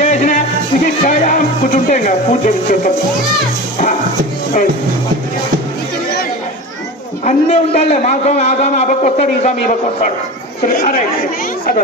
చేసిన విశిష్టాయా కూర్చుంటే ఇంకా పూజ చేస్తాం అన్నీ ఉంటాడులే మా స్వామి ఆ స్వామి ఆ పక్క వస్తాడు ఈ స్వామి ఈ పక్క వస్తాడు సరే రైట్ అదే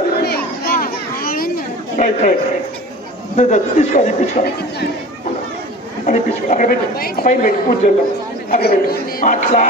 రైట్ రైట్ తీసుకో అది ఇప్పించుకో అక్కడ పెట్టి పైన పెట్టి పూజ చేద్దాం అక్కడ పెట్టి అట్లా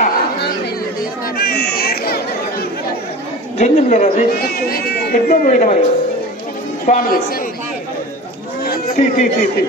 జన్యం లేదా అది ఎన్నో పోయిన మరి స్వామి తీ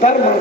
ధర్మం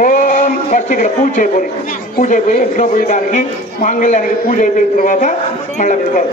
ఓం ఫస్ట్ ఇక్కడ పూజ అయిపోయి ఇంట్లో పోయడానికి మాంగళ్యానికి పూజ అయిపోయిన తర్వాత మళ్ళీ పెడతారు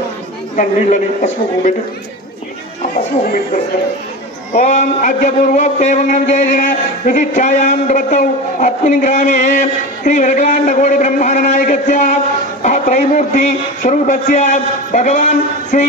దాని నీళ్ళని పసుపు పెట్టి ఆ పసుపు పెట్టి ఓం అద్యపూర్వోక్తేవంగం చేసిన విశిష్టాయాం వృత్తౌ అస్మిన్ గ్రామే శ్రీ విరకాండకోటి బ్రహ్మాండ నాయకస్య త్రైమూర్తి స్వరూపస్య భగవాన్ శ్రీ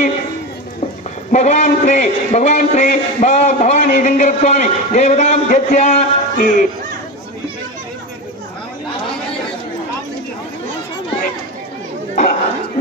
భవానీ శంకర స్వామి దేవతాం గత్య ఈ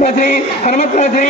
శ్రీ హనుమత్ర శ్రీ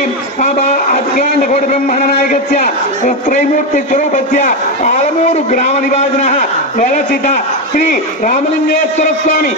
అఖిలాండకోటి బ్రహ్మాండ నాయకస్య త్రైమూర్తి స్వరూపస్య ఆలమూరు గ్రామ నివాసిన వెలసిత శ్రీ రామలింగేశ్వర స్వామి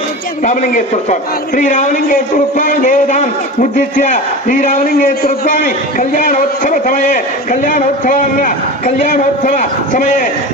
శ్రీ రామలింగేశ్వర స్వామి దేవతాం ఉద్దిశ్య శ్రీ రామలింగేశ్వర స్వామి కళ్యాణోత్సవ సమయే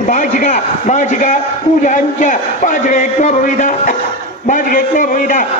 భాషిక పూజాంచ భాషిక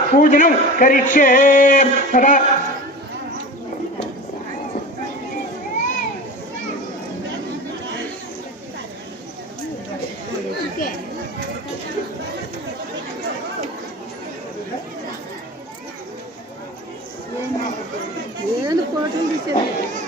పూజనం కరిష్యే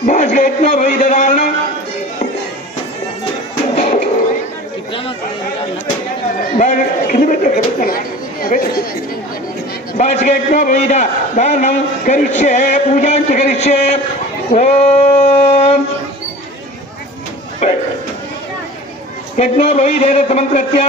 భాషిక ఎట్లా పోయిద కారణం భాషిక పోయిద దానం కరిష్యే పూజాంచ కరిష్యే ఓం యజ్ఞో పోయిదేద సమంత్రస్య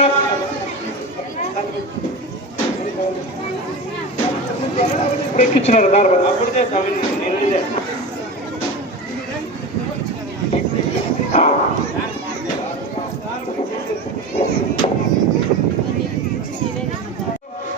ఎక్కించినారు దాని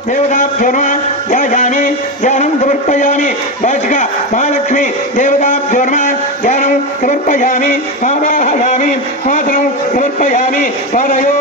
దేవతాభ్యో నమః ధ్యాయామి ధ్యానం సమర్పయామి భాషిక మహాలక్ష్మి దేవతాభ్యో నమః ధ్యానం సమర్పయామి ఆవాహయామి ఆసనం సమర్పయామి పాదయో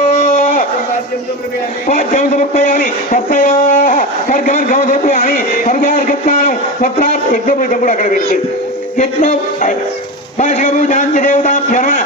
పాద్యం సమర్పయామి హస్తయో ఖడ్గమర్గం సమర్పయామి హరిదార్ఘస్నానం వస్త్రాత్ యజ్ఞపూజ కూడా అక్కడ పెట్టి యజ్ఞం భాషిక పూజాంచ దేవతాభ్యో నమః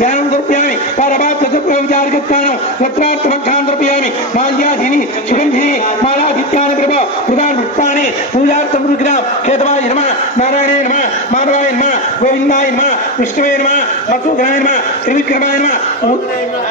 ధ్యానం సమర్పయామి పారభాత్యార్ఘస్థానం వస్త్రార్థమక్షాన్ సమర్పయామి మాల్యాధిని సుగంధిని మాలాధిత్యాన్ని ప్రభ ప్రధాన వృత్తాన్ని పూజార్థం విగ్రహం కేతవాయ నమః నారాయణాయ నమః మాధవాయ నమః గోవిందాయ నమః విష్ణువే నమః మధుసూదనాయ నమః త్రివిక్రమాయ నమః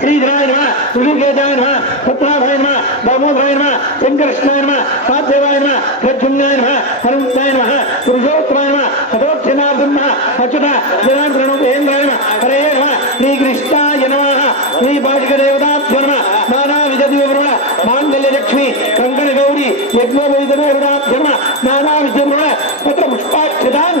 శ్రీధరాయ నమః ఋషికేశాయ నమః పుత్రాభాయ నమః దామోదరాయ నమః శంకరకృష్ణాయ నమః సాధ్యవాయ నమః ప్రద్యుమ్నాయ నమః హనుమంతాయ నమః పురుషోత్తమాయ నమః అధోక్షణార్థం నమః అచ్యుత జనార్దనోపేంద్రాయ నమః హరే నమః శ్రీకృష్ణాయ నమః శ్రీ భాషిక దేవతాభ్యో నమః నానావిధ దివ్యవృణ మాంగళ్య లక్ష్మి కంకణ గౌరీ యజ్ఞోపేత దేవతాభ్యో నమః నానావిధ వృణ పత్ర పుష్పాక్షతాన్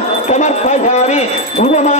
సమర్పయామి ధూపమా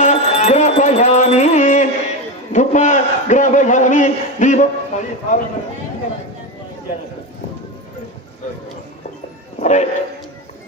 గ్రహయామి దీపం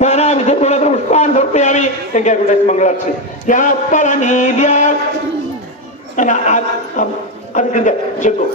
నానావిధ పుష్పాన్ని సమర్పయామి మంగళార్చి యాపరనీర్యా అది కింద చెప్పు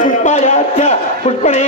పుష్పయాచ పుష్పణే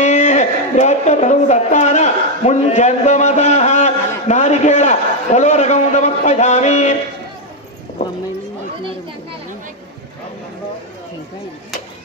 దత్తాన ముంజంగమద నారికేళ ఫలోరకం సమర్పయామి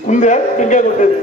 ఉందా ఇంకే కొట్టేది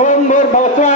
ఓం భూర్భవస్వ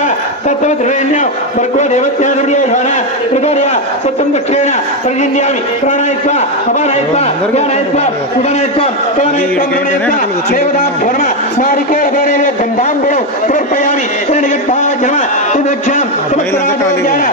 తత్వత్రేణ్యం భర్గో దేవత్యానుర్యేణ ప్రచోదయ సత్యం దక్షిణేణ ప్రజిన్యామి ప్రాణాయత్వ అపానాయత్వ జ్ఞానాయత్వ ఉదనాయత్వ స్తోనాయత్వం రుణయత్వ దేవతాభ్యో నమః నారికేళ గణేన గంధాంబుడు సమర్పయామి శ్రీనిగద్భాయ నమః సుదక్షాం సమస్రాజోజాన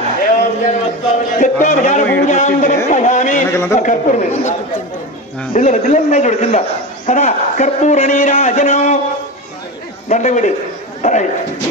జిల్లలు ఉన్నాయి చూడు కింద కదా. కర్పూర నీరాజనం దండవిడి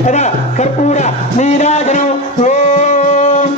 కదా. కర్పూర నీరాజనం ఓం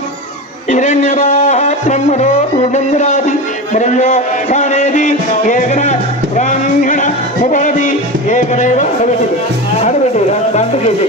హిరణ్యవాహ్రహ్మణో పూర్ణందరాది మరయ్యో సానేది ఏకన బ్రాహ్మణ ఉపనది ఏకనైవ అడబెట్టు దాంట్లో చేసి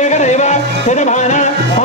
ఏకనైవ యజమాన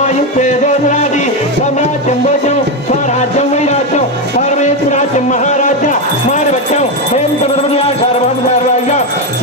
ఆయుర్వేదోదరాది సామ్రాజ్యం భోజం స్వరాజ్యం వైరాజ్యం పార్వతి రాజ్యం మహారాజ్య మారవచ్చం హేం సమృద్ధి సార్వం సార్వాయ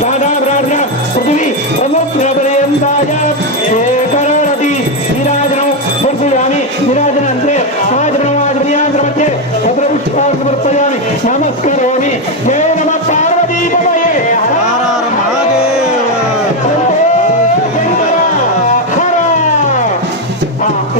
దాదాబ్రాజ్య పృథివీ సముద్రపర్యంతాయ ఏకరణది విరాజనం సమర్పయామి. విరాజన అంటే ఆచరణం ఆచర్యాంధ్ర మధ్య భద్రపుష్పాన్ని సమర్పయామి. నమస్కరోమి. ఏ నమ పార్వతీపమయే.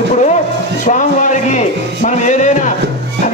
ఇప్పుడు స్వామివారికి మనం ఏదైనా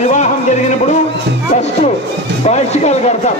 వివాహం జరిగినప్పుడు ఫస్ట్ బాయిష్టికాలు కడతాం.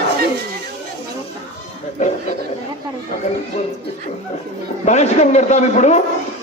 బాయిష్టికం కడతాం. ఇప్పుడు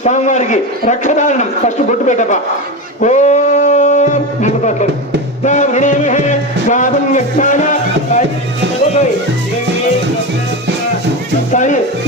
స్వామివారికి రక్షదారణం ఫస్ట్ బొట్టు పెట్టప ఓ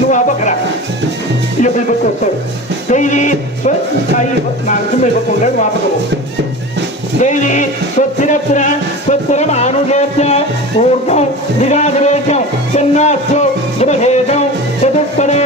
నువ్వు అపకరా ఎప్పుడు పట్టుకొస్తాడు డైలీ నాకు అయిపోకుండా వాపకము డైలీ స్వచ్చిరత్న స్వత్తరమానుజేత్య ఊర్ధం నిరాజవేద్యం చెన్నాస్తు శుభేదం చతుష్పదే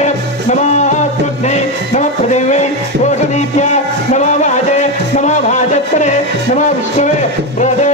నమాత్మగ్నే నమ పృథివే కోషదీప్య నమో వాజే నమో భాజత్రే నమో విష్ణవే హృదే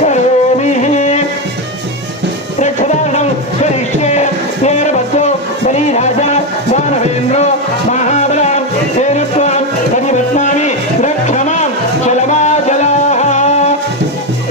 కరోమి. రక్షదానం కరిష్యే తేరభద్రో బలిరాజా దానవేంద్రో మహాబలాం తేనత్వాం ప్రతిపత్నామి. రక్షమాం చలమాజలాః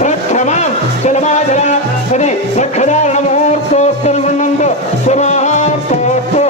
రక్షమాం చలమాజలా అది రక్షదారణ ముహూర్తోస్తల్వన్నందు సమాహూర్తోస్తు.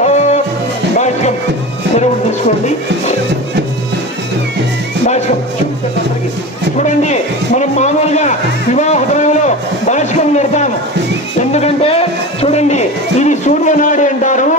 భాష్యం తెరవుడు తీసుకోండి. భాష్యం చూడండి. మనం మామూలుగా వివాహ సమయంలో భాష్యం పెడతాము. ఎందుకంటే చూడండి, ఇది సూర్యనాడి అంటారు,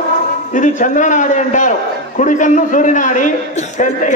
ఇది చంద్రనాడి అంటారు. కుడి కన్ను సూర్యనాడి,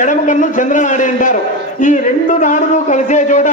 ఎడమ కన్ను చంద్రనాడి అంటారు. ఈ రెండు నాడులు కలిసే చోట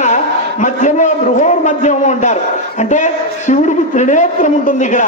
మధ్యలో బృహోర్మధ్యము అంటారు. అంటే శివుడికి త్రినేత్రం ఉంటుంది ఇక్కడ.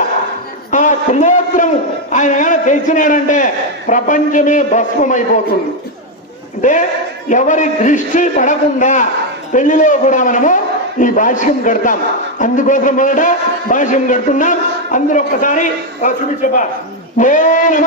ఆ త్రినేత్రము ఆయన ఏమైనా తెచ్చినాడంటే ప్రపంచమే భస్మం అయిపోతుంది. అంటే ఎవరి దృష్టి పడకుండా పెళ్లిలో కూడా మనము ఈ భాష్యం కడతాం. అందుకోసం మొదట భాష్యం కడుతున్నాం. అందరూ ఒక్కసారి చూపించబా. ఏ నమ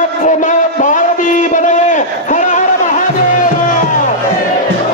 భారతీ పదయే హర హర మహాదేవ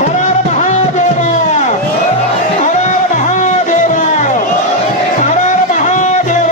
హర హర మహాదేవ హర హర మహాదేవ హర హర మహాదేవ.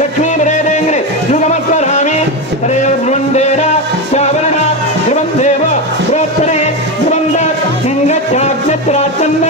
లక్ష్మీ రేదేంద్రి యుగమస్వరామి ధ్రువందేర చావరణ ధ్రువందేవ ప్రోత్తరే ధ్రువంద సింగచ్చాగ్నత్రాచన్న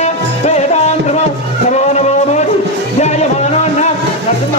వేదాన్ ధ్రువం నమో నమో భవతి జాయమానో నరసింహ.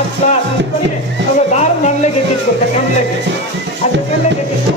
అట్లా తీసుకొని ఒక దారం నల్లకి ఎక్కించుకో. కళ్ళకి అది కళ్ళకి ఎక్కించుకో.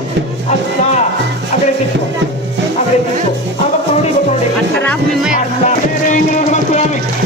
అట్లా అక్కడ ఎక్కించుకో. అక్కడ ఎక్కించుకో. ఆ పక్కన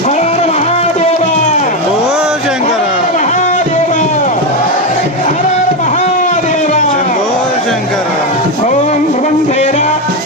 హర మహాదేవ శంకర మహాదేవ హర మహాదేవ శంకర. ఓం ధ్రువంధేర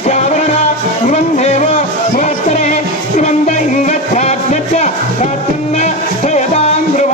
జావరణ ధ్రువంధేవ మహత్తరే ధ్రువంద ఇంగచ్చాగ్నచ్చ ప్రాచన్న సయదాం ధ్రువ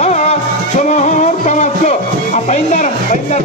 సుముహూర్తమస్తు. ఆ పైన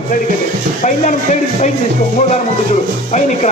సైడ్ కట్టి పైన సైడ్ పైకి తీసుకో. మూడు దారం ఉంటుంది చూడు పైన ఇక్కడ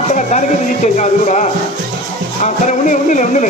అక్కడ దానికి తీసేసి అది కూడా సరే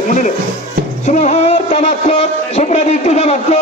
ఉండలే. సుముహూర్తమస్తు సుప్రదీప్తితమస్తు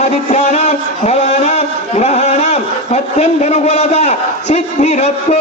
ఆదిత్యానాం భవానాం గ్రహాణాం అత్యంతనుకూలత సిద్ధిరస్తు.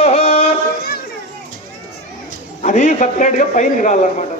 అది సపరేట్ గా పైనకి రావాలన్నమాట.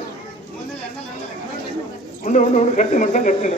ఉండు గట్టి మొత్తం గట్టి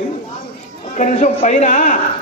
ఒక్క నిమిషం పైన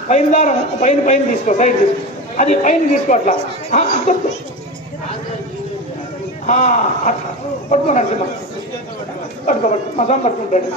పైన దారం పైన తీసుకో, సైడ్ తీసుకో, అది పైన తీసుకో, అట్లా అట్లా పట్టుకో నరసింహ, పట్టుకో మసాన్ పట్టుకుంటాడు.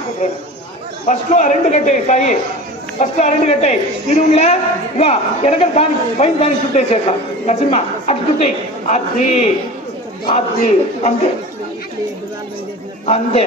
ఫస్ట్ ఆ రెండు కట్టాయి సాయి, ఫస్ట్ ఆ రెండు కట్టాయి. తిరుగులే ఇక వెనక దాని పైన దానికి చుట్టేసి అట్లా నరసింహ అట్లా చుట్టాయి. అది అది అంతే అంతే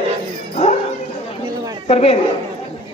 సరిపోయింది.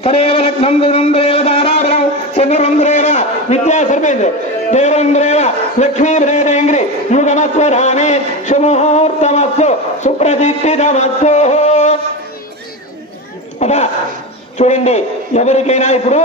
సరేవ లగ్నందేవ దారాభరం చంద్రమంద్రేవ విద్యా సరిపోయింది. దేవేంద్రేవ లక్ష్మీభ్రేదేంగ్రి యుగమస్వరామే శుముహూర్తమస్సు సుప్రతిష్ఠితమస్సు. అదా చూడండి, ఎవరికైనా ఇప్పుడు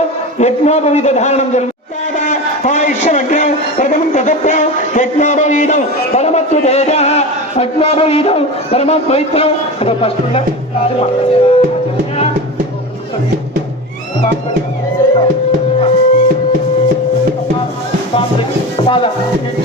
యజ్ఞోపవీత ధారణం జరుగుతుంది. ఆయుష్యమగ్నం ప్రథమం తదత్రం యజ్ఞోపవీతం పరమత్తు తేజ యజ్ఞోపవీతం పరమ పవిత్రం. అదే ఫస్ట్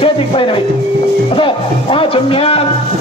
చేతికి పైన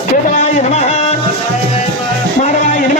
కేదాయ నమ మాధవాయ నమ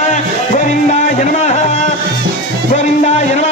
గోవిందాయ నమ గోవిందాయ నమ.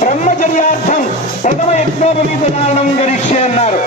బ్రహ్మచర్యార్థం ప్రథమ యజ్ఞోపవీత ధారణం గరిష్యే అన్నారు.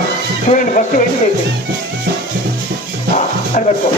చూడండి, ఫస్ట్ వెళ్ళి చేసి అని పెట్టుకో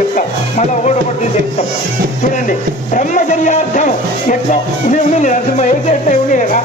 చెప్తా, మళ్ళీ ఒకటి తీసి చెప్తాం. చూడండి, బ్రహ్మచర్యార్థం ఎట్లా ఉంది నరసింహ వేసే ఎట్లా ఉంది కదా.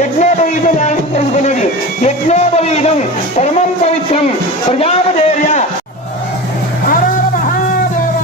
యజ్ఞోపవీతం తెలుసుకునేది. యజ్ఞోపవీతం పరమం పవిత్రం ప్రజాపదేర్య మహాదేవ.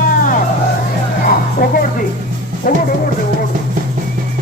ఒకటి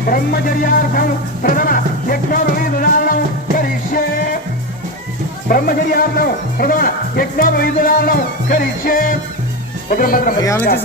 బ్రహ్మచర్యార్థం ప్రథమ యజ్ఞోపవీత ధారణం కరిష్యే. బ్రహ్మచర్యార్థం ప్రథమ యజ్ఞోపవీత ధారణం కరిష్యే.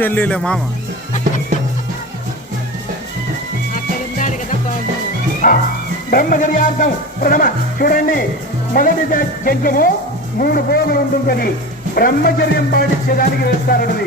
చెల్లిలే మామ బ్రహ్మచర్యార్థం ప్రథమ. చూడండి, మొదటి యజ్ఞము 3 పోగులు ఉంటుంది. బ్రహ్మచర్యం పాటించేదానికి వేస్తారన్నది.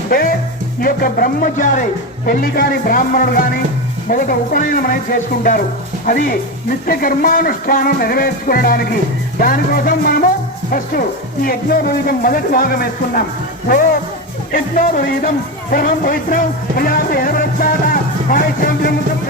అంటే ఈ యొక్క బ్రహ్మచారి పెళ్లి కాని బ్రాహ్మణుడు కానీ మొదట ఉపనయనం అనేది చేసుకుంటారు. అది నిత్య కర్మానుష్ఠానం నెరవేర్చుకోవడానికి. దానికోసం మనము ఫస్ట్ ఈ యజ్ఞోపవీతం మొదటి భాగం వేసుకున్నాం. ఓ యజ్ఞోపవీతం పరమం పవిత్రం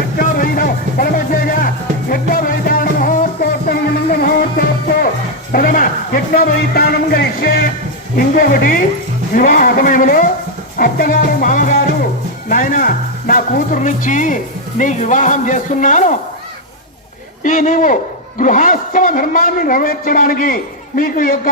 యజ్ఞోపవీతం పరమచేయ యజ్ఞోపవీతానం మహోత్సవోత్సవ ప్రథమ యజ్ఞోపవీతానం గరిష్యే. ఇంకొకటి, వివాహ సమయంలో అత్తగారు మామగారు నాయన నా కూతురునిచ్చి నీకు వివాహం చేస్తున్నాను, ఈ నీవు గృహాశ్రమ ధర్మాన్ని నెరవేర్చడానికి మీకు యొక్క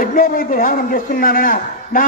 యజ్ఞోపవీత ధ్యానం చేస్తున్నానని నా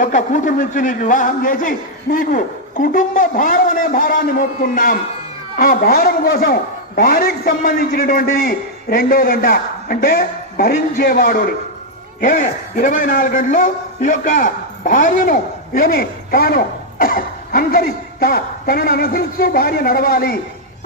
యొక్క కూతురు నుంచి నీకు వివాహం చేసి నీకు కుటుంబ భారం అనే భారాన్ని మోపుతున్నాం. ఆ భారం కోసం భార్యకు సంబంధించినటువంటిది రెండోదంట, అంటే భరించేవాడు. 24 గంటలు ఈ యొక్క భార్యను ఏమి తాను తనను అనుసరిస్తూ భార్య నడవాలి.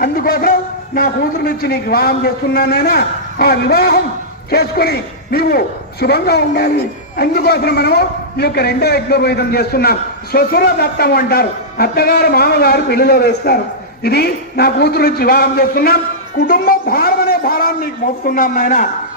అందుకోసం నా కూతురునిచ్చి నీకు వివాహం చేస్తున్నానైనా ఆ వివాహం చేసుకుని నీవు శుభంగా ఉండాలి. అందుకోసం మనము ఈ యొక్క రెండో యజ్ఞోపవీతం చేస్తున్నాం. శ్వశుర దత్తం అంటారు. అత్తగారు మామగారు పెళ్లిలో వేస్తారు. ఇది నా కూతురునిచ్చి వివాహం చేస్తున్నాం, కుటుంబ భారం అనే భారాన్ని నీకు మోపుతున్నాం నాయన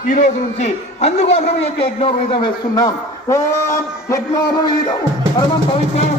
ఈ రోజు నుంచి. అందుకోసం ఈ యొక్క యజ్ఞోపవీతం వేస్తున్నాం. ఓం యజ్ఞోపవీతం పరమం పవిత్రం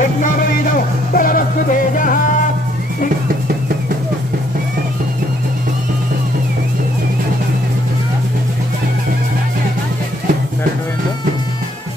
యజ్ఞోపవీతం పరమస్తు తేజ.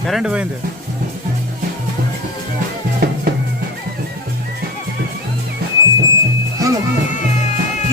కరెంట్ పోయింది.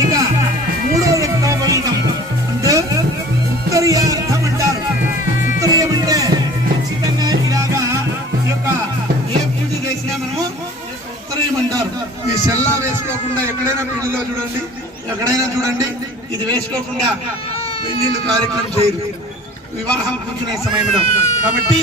ఇక మూడో యజ్ఞోపవీతం అంటే ఉత్తరీయార్థం అంటారు. ఉత్తరీయం అంటే ఖచ్చితంగా ఇలాగా ఈ యొక్క ఏ పూజ చేసినా మనము ఉత్తరీయం అంటారు. ఈ సెల్లా వేసుకోకుండా ఎక్కడైనా పెళ్లిలో చూడండి, ఎక్కడైనా చూడండి, ఇది వేసుకోకుండా పెళ్లిళ్ళు కార్యక్రమం చేయరు వివాహం కూర్చునే సమయంలో. కాబట్టి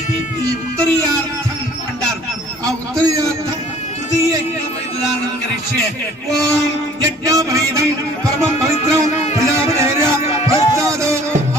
ఈ ఉత్తరీయార్థం అంటారు. ఆ ఉత్తరీయార్థం తృతీయ యజ్ఞోపవీత ధారణం కరిష్యే. ఓం యజ్ఞోపవీతం పరమం పవిత్రం ప్రజాపదేర్య ప్రసాదో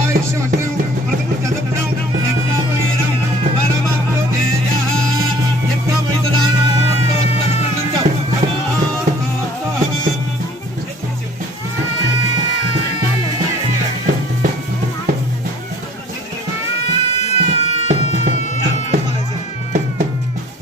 ఆయుష్యమగ్నం ప్రథమ చతుర్థం యజ్ఞోపవీతం పరమత్తు తేజ యజ్ఞోపవీత ధారణం.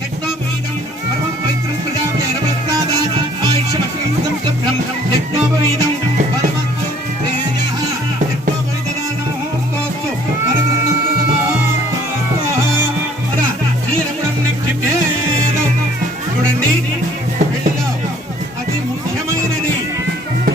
యజ్ఞోపవీతం బలవత్తు తేజః ఎక్కువ బలిదాన ముహూర్తోస్తు పరిగృహంతు నమోస్తు క్షీరముడం నిక్షిపేదం. చూడండి పెళ్లిలో అతి ముఖ్యమైనది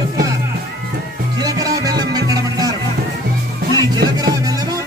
యొక్క జీలకర్ర బెల్లం పెట్టడం అంటారు. ఈ జీలకర్ర బెల్లము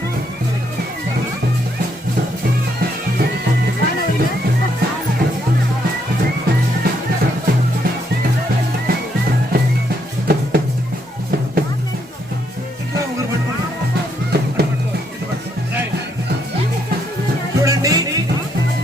చూడండి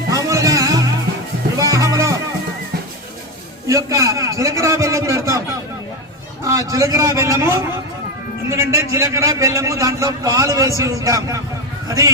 మామూలుగా వివాహంలో ఈ యొక్క జీలకర్ర బెల్లం పెడతాం. ఆ జీలకర్ర బెల్లము ఎందుకంటే జీలకర్ర బెల్లము దాంట్లో పాలు వేసి ఉంటాం, అది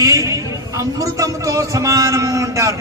అమృతంతో సమానము అంటారు.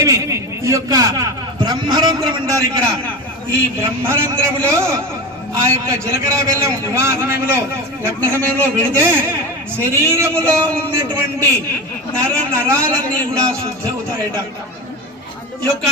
ఏమి ఈ యొక్క బ్రహ్మరంధ్రం అంటారు. ఇక్కడ ఈ బ్రహ్మరంధ్రములో ఆ యొక్క జీలకర్ర బెల్లం వివాహ సమయంలో లగ్న సమయంలో పెడితే శరీరములో ఉన్నటువంటి నరాలన్నీ కూడా శుద్ధి అవుతాయట. ఈ యొక్క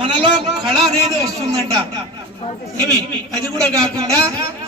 మనలో కళ అనేది వస్తుందంట. ఏమి అది కూడా కాకుండా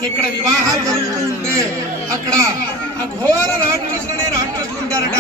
ఇక్కడ వివాహాలు జరుగుతూ ఉంటే అక్కడ అఘోర రాక్షసులనే రాక్షసులు ఉంటారట.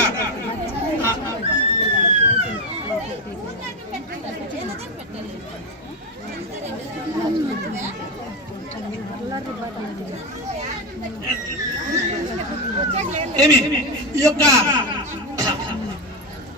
ఏమి ఈ యొక్క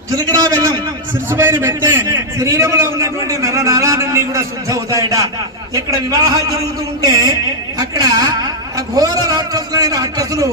జీలకర్ర బెల్లం శిరసు పైన పెడితే శరీరంలో ఉన్నటువంటి నరాలన్నీ కూడా శుద్ధ అవుతాయట. ఇక్కడ వివాహాలు జరుగుతూ ఉంటే అక్కడ అఘోర రాక్షసులైన రాక్షసులు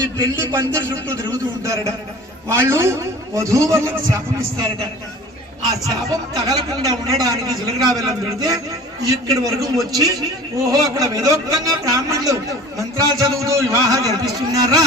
ఈ పెళ్లి పందిరి చుట్టూ తిరుగుతూ ఉంటారట. వాళ్ళు వధూవరులకు శాపం ఇస్తారట. ఆ శాపం తగలకుండా ఉండడానికి జీలకర్ర బెల్లం పెడితే ఇక్కడి వరకు వచ్చి ఓహో అక్కడ వేదోక్తంగా బ్రాహ్మణులు మంత్రాలు చదువుతూ వివాహాలు జరిపిస్తున్నారా,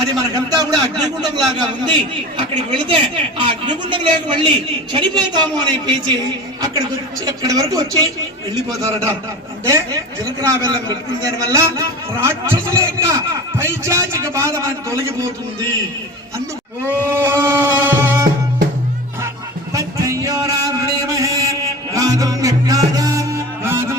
అది మనకంతా కూడా అగ్నిగుండం లాగా ఉంది, అక్కడికి వెళితే ఆ అగ్నిగుండం లేక మళ్ళీ చనిపోతాము అనే పేచి అక్కడి వరకు వచ్చి వెళ్ళిపోతారట. అంటే జీలకర్ర బెల్లం పెట్టుకున్న దాని వల్ల రాక్షసుల యొక్క పైచాచిక బాధ మనకు తొలగిపోతుంది. అందుకు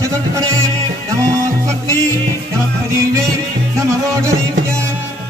చతుర్పరే నమోస్పత్తి నమ ప్రదీవే నమ ఓషధీవ్య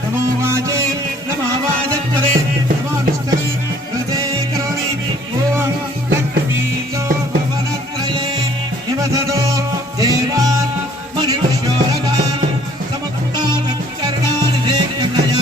నమో వాచే నమ వాజత్వరే నమో విష్ణవే హృదే కరోణి ఓం లక్ష్మీ భవనత్రయే నివసతో దేవాన్ మనుష్యోరగాన్ సమస్తాచరణాని దేకన్నయ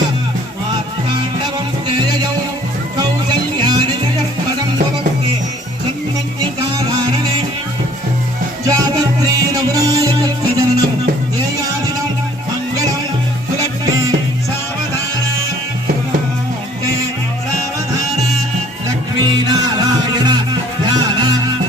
మార్తాండవం తేజౌ కౌసల్యాని జగత్పదం భవక్తే జన్మన్యకారణే జాతత్రీ నవరాయ జననం దేయాదినం మంగళం సులక్ష్మీ సావధాన సావధాన లక్ష్మీనారాయణ ధ్యాన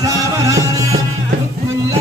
సావధాన ఉత్ఫుల్ల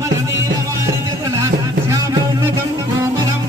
మలనీలవాణి జతల శ్యామోన్నతం కోమలం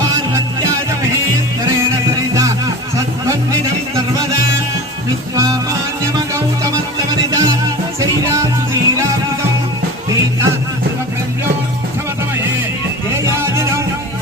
పార్వత్యాజ మహేశ్వరేణ సరిత సద్భన్నిధం సర్వదా విశ్వామాన్యమ గౌతమత్తమనిత శైలాసు శీలాకృతం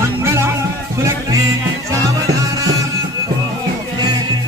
మంగళం సులక్ష్మీ సావధాన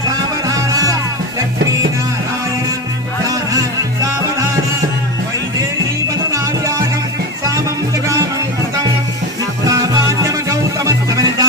సావధాన లక్ష్మీనారాయణ ధ్యాన సావధాన వైదేహీ పదనావ్యాహం సామం జగామం కృతం విశ్వామాన్యమ గౌతమత్తమనిత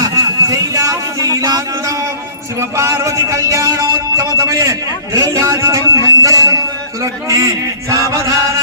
శైలాకృతం శివపార్వతి కళ్యాణోత్సవ సమయే ధ్యేయాదితం మంగళం సులక్ష్మీ సావధాన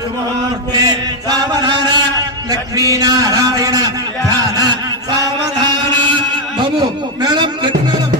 శుభముహూర్తే సావధాన లక్ష్మీనారాయణ ధ్యాన సావధాన. బాబు మేడం ఎత్తు మేడం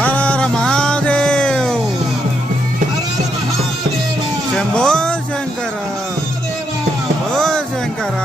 హర మహాదేవ్ శంభో శంకర శంభో శంకర.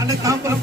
అంటే కాంపురం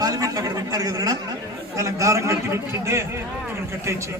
పార్లమెంట్ అక్కడ పెట్టారు కదా దానికి దారం కట్టి పెట్టిందే ఇక్కడ కట్టేచ్చు.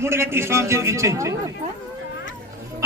మూడు గట్టి స్వామి చేతికి ఇచ్చేయచ్చు.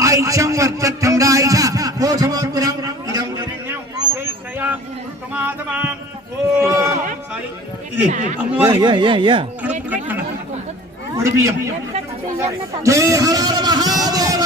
ఆయుష్యం వర్చం రాయిష కోశమోత్తరం ఇదం ఇది అమ్మవారి కడుపు కట్టన ఉడిబియ్యం. జై హర మహాదేవ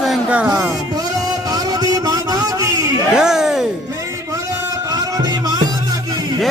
శంకర బోలో పార్వతీ మాతాకి జై జై బోలో పార్వతీ మాతాకి జై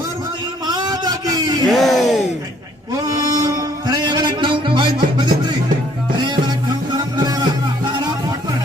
పార్వతీ మాతాకి జై ఓం త్రయవలక్నం భజంత్రి త్రయవలక్నం తరంతరేవ తారా పట్టణ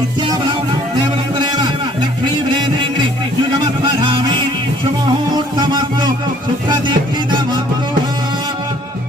విద్యాభ్రవం దేవనంతరేవ లక్ష్మీ భ్రేంద్రి యుగమత్పధామి శుభముహూర్తమస్తు సుఖదీప్తిదమస్తు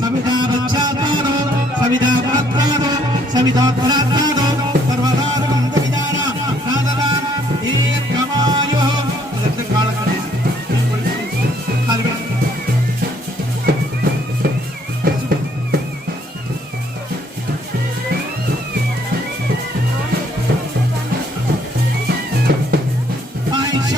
సవితా వచ్చాతారో సవితా ప్రత్తారో సవితా ప్రాత్తారో సర్వదారం విధాన సాధనా దీర్ఘమాయో కాళకడి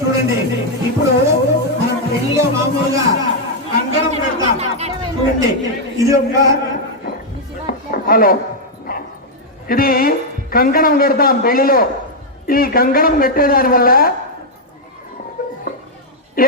చూడండి, ఇప్పుడు మనం పెళ్లిలో మామూలుగా కంకణం పెడతాం. చూడండి, ఇది ఒక హలో ఇది కంకణం పెడతాం పెళ్లిలో. ఈ కంకణం పెట్టేదాని వల్ల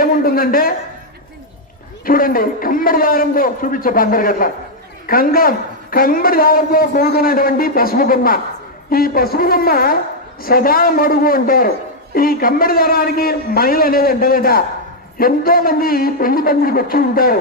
ఏముంటుందంటే చూడండి, కమ్మడి దారంతో చూపించే అందరికి అట్లా కమ్మడి దారంతో కూడుకున్నటువంటి పసుపు బొమ్మ. ఈ పసుపు బొమ్మ సదా మడుగు అంటారు. ఈ కమ్మడి దారానికి మైలు అనేది అంటారట. ఎంతో మంది పెళ్లి పందిరికి వచ్చి ఉంటారు,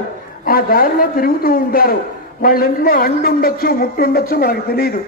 ఆ దారిలో తిరుగుతూ ఉంటారు. వాళ్ళ ఇంట్లో అండు ఉండొచ్చు, ముట్టు ఉండొచ్చు, మనకు తెలియదు.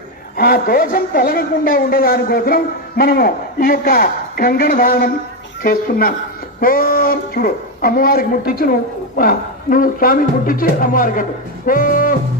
ఆ దోషం తొలగకుండా ఉండదానికోసం మనము ఈ యొక్క కంకణ ధారణం చేస్తున్నాం. ఓ చూడు, అమ్మవారికి ముట్టించి నువ్వు స్వామికి ముట్టించి అమ్మవారికి కట్టు. ఓ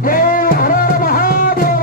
జై హర మహాదేవ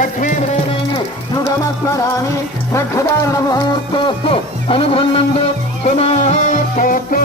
లక్ష్మీదేవి రక్షదారణ ముహూర్తోస్తు అనుగృహ్ణందు సుముహూర్తోస్తు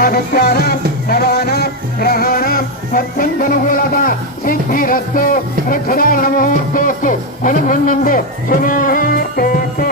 ఆదిత్యానాం నవానాం గ్రహాణాం అత్యంతనుకూలత సిద్ధిరస్తు రక్షదారణ ముహూర్తోస్తు అనుగృహ్ణందు సుముహూర్తోస్తు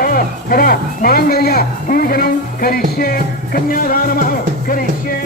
మాంగళ్య పూజనం కరిష్యే కన్యాదానమః కరిష్యే.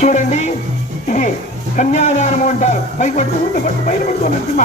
చూడండి, ఇది కన్యాదానము అంటారు. పైకి పట్టు పైన పట్టుకో నరసింహ.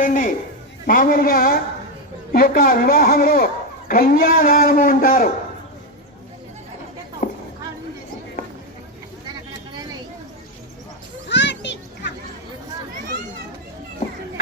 చూడండి, మామూలుగా ఈ యొక్క వివాహంలో కన్యాదానము అంటారు.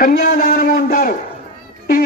కన్యాదానము అంటారు. ఈ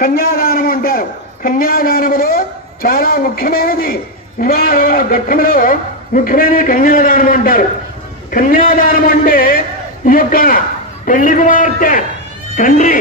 కన్యాదానం అంటారు. కన్యాదానములో చాలా ముఖ్యమైనది, వివాహ ఘట్టంలో ముఖ్యమైనది కన్యాదానం అంటారు. కన్యాదానం అంటే ఈ యొక్క పెళ్లి కుమార్తె తండ్రి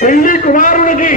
పెళ్లి కుమారునికి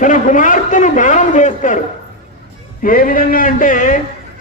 తన కుమార్తెను దానం చేస్తాడు. ఏ విధంగా అంటే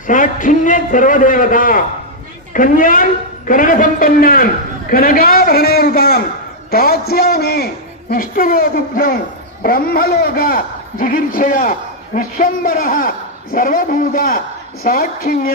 సాక్షిణ్య సర్వదేవత కన్యాం కనక సంపన్నాం కనకాభరణేరుతాం తాస్యామి విష్ణువేతుభ్యం బ్రహ్మలోక జిగిర్షయ విశ్వంబర సర్వభూత సాక్షిణ్య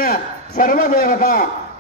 సర్వదేవత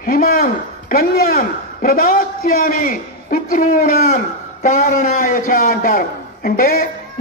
హిమాం కన్యాం ప్రదాస్యామి పితృణాం తారణాయ చ అంటారు. అంటే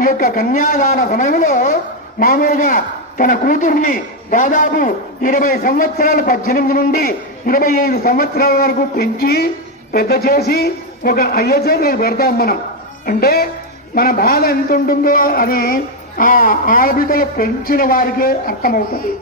ఈ యొక్క కన్యాదాన సమయంలో మామూలుగా తన కూతుర్ని దాదాపు 20 సంవత్సరాలు 18 నుండి 25 సంవత్సరాల వరకు పెంచి పెద్ద చేసి ఒక అయ్య చేతులకు పెడతాం మనం. అంటే మన బాధ ఎంత ఉంటుందో అది ఆ ఆడబిడ్డలు పెంచిన వారికే అర్థమవుతుంది.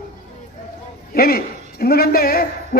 ఏమి ఎందుకంటే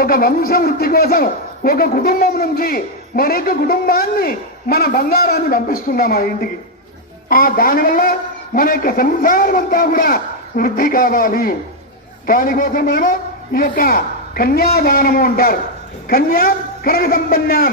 ఒక వంశ వృద్ధి కోసం ఒక కుటుంబం నుంచి మరొక కుటుంబాన్ని మన బంగారాన్ని పంపిస్తున్నాం ఆ ఇంటికి. ఆ దానివల్ల మన యొక్క సంసారం అంతా కూడా వృద్ధి కావాలి. దానికోసం మేము ఈ యొక్క కన్యాదానము అంటారు. కన్యా కనక సంపన్నాం,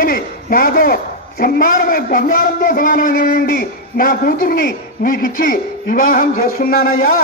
ఏమి నాతో సమానమైన బంగారంతో సమానమైనటువంటి నా కూతుర్ని నీకిచ్చి వివాహం చేస్తున్నానయ్యా.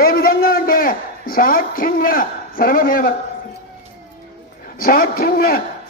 ఏ విధంగా అంటే సాక్షిణ్య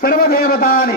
సర్వదేవత అని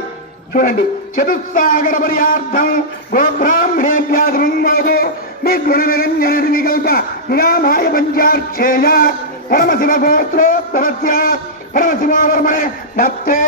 చూడండి. చతుస్సాగర పర్యార్థం గోబ్రాహ్మణేభ్యాధృమోదో మీ గుణనిరంజన వికల్ప విరామాయ పంచాక్షేయ పరమశివ గోత్రోత్తరస్య పరమశివవర్మణే దత్తే.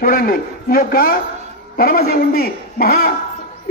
చూడండి, ఈ యొక్క పరమశివుడి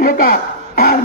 ఈ యొక్క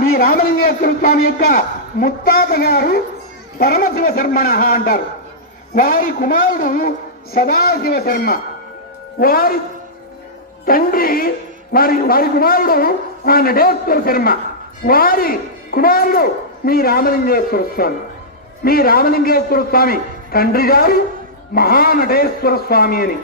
మీ రామలింగేశ్వర స్వామి యొక్క ముత్తాత గారు పరమశివ శర్మణ అంటారు. వారి కుమారుడు సదాశివ శర్మ, వారి తండ్రి వారి కుమారుడు ఆ నటేశ్వర శర్మ, వారి కుమారుడు మీ రామలింగేశ్వర స్వామి. మీ రామలింగేశ్వర స్వామి తండ్రి గారు మహానటేశ్వర స్వామి అని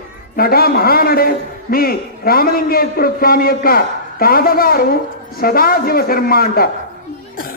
మీ రామలింగేశ్వర స్వామి యొక్క తాతగారు సదాశివ శర్మ అంట.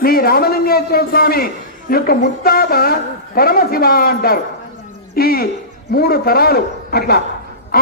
మీ రామలింగేశ్వర స్వామి యొక్క ముత్తాత పరమశివ అంటారు. ఈ 3 తరాలు అట్లా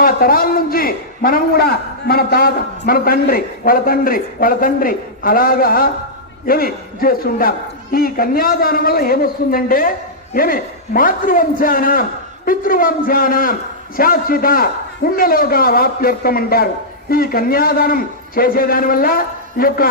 ఆ తరాల నుంచి మనం కూడా మన తాత మన తండ్రి వాళ్ళ తండ్రి వాళ్ళ తండ్రి అలాగా ఏమి చేస్తుంటాం. ఈ కన్యాదానం వల్ల ఏమొస్తుందంటే ఏమి మాతృవంశానాం పితృవంశానాం శాశ్వత పుణ్యలోక వాప్యర్థం అంటారు. ఈ కన్యాదానం చేసేదాని వల్ల ఈ యొక్క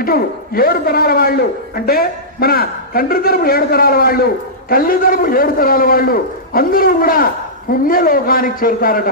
ఇటు 7 తరాల వాళ్ళు అంటే మన తండ్రి తరపు 7 తరాల వాళ్ళు, తల్లి తరపు 7 తరాల వాళ్ళు అందరూ కూడా పుణ్యలోకానికి చేరుతారట.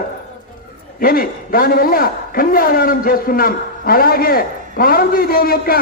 ఏమి దానివల్ల కన్యాదానం చేస్తున్నాం. అలాగే పార్వతీదేవి యొక్క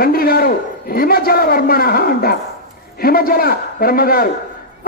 తండ్రి గారు హిమచల వర్మణ అంటారు. హిమచల వర్మ గారు.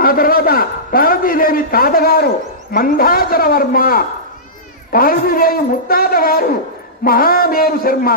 ఆ తర్వాత పార్వతీదేవి తాతగారు మందాచల వర్మ, పార్వతీదేవి ముత్తాత గారు మహామేరు శర్మ.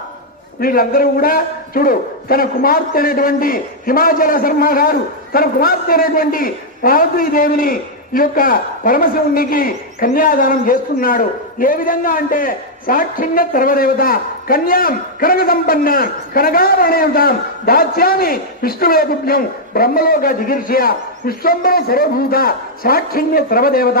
వీళ్ళందరూ కూడా చూడు, తన కుమార్తె అయినటువంటి హిమాచల శర్మ గారు తన కుమార్తె అయినటువంటి పార్వతీదేవిని ఈ యొక్క పరమశివునికి కన్యాదానం చేస్తున్నాడు. ఏ విధంగా అంటే సాక్షిణ్య సర్వదేవత కన్యాం కనక సంపన్న కనకాభరణేరుతాం దాస్యామి విష్ణువేతుభ్యం బ్రహ్మలోక జిగిర్షయ విశ్వంబర సర్వభూత సాక్షిణ్య సర్వదేవత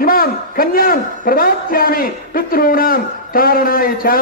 హిమాం కన్యాం ప్రదాస్యామి పితృణాం తారణాయ చ.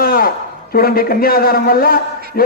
చూడండి, కన్యాదానం వల్ల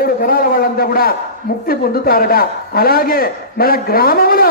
7 తరాల వాళ్ళంతా కూడా ముక్తి పొందుతారట. అలాగే మన గ్రామంలో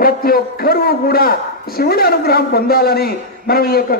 ప్రతి ఒక్కరూ కూడా శివుడి అనుగ్రహం పొందాలని మనం ఈ యొక్క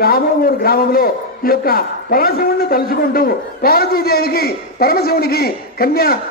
గ్రామంలో ఈ యొక్క పరమశివుణ్ణి తలుచుకుంటూ పార్వతీదేవికి పరమశివునికి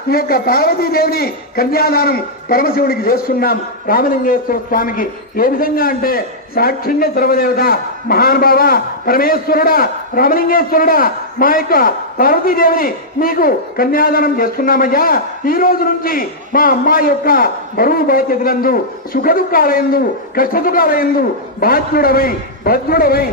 ఈ యొక్క పార్వతీదేవిని కన్యాదానం పరమశివుడికి చేస్తున్నాం. రామలింగేశ్వర స్వామికి ఏ విధంగా అంటే సాక్షిణ్య సర్వదేవత మహానుభావ పరమేశ్వరుడా రామలింగేశ్వరుడా మా యొక్క పార్వతీదేవిని మీకు కన్యాదానం చేస్తున్నామయ్యా. ఈ రోజు నుంచి మా అమ్మాయి యొక్క బరువు బాధ్యతలందు సుఖ దుఃఖాలయందు కష్ట దుఃఖాలయందు బాధ్యుడవై భద్రుడవై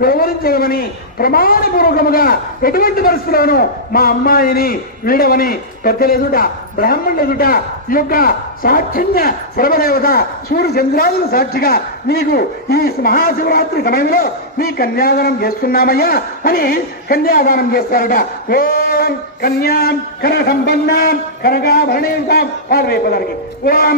వ్యవహరించగమని ప్రమాణపూర్వకముగా ఎటువంటి పరిస్థితులను మా అమ్మాయిని వీడవని పెద్దల ఎదుట బ్రాహ్మణుల ఎదుట ఈ యొక్క సాక్షిణ్య సర్వదేవత సూర్య చంద్రాదుల సాక్షిగా నీకు ఈ మహాశివరాత్రి సమయంలో నీ కన్యాదానం చేస్తున్నామయ్యా అని కన్యాదానం చేస్తారట. ఓం కన్యాం కర సంపన్నాం కనకాభరణేంతాం పార్వైపదానికి ఓం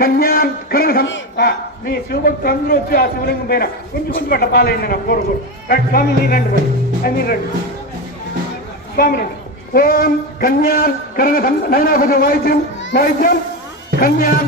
కన్యాం కర మీ శివభక్తులు అందరూ వచ్చి ఆ శివలింగం పైన కొంచెం కొంచెం పట్ట పాలైంది నా కోరుకు స్వామి మీరు రండి మీరు రండి స్వామి రండి. ఓం కన్యాం కరణ నయనాభజ వాయిద్యం వాయిద్యం కన్యాం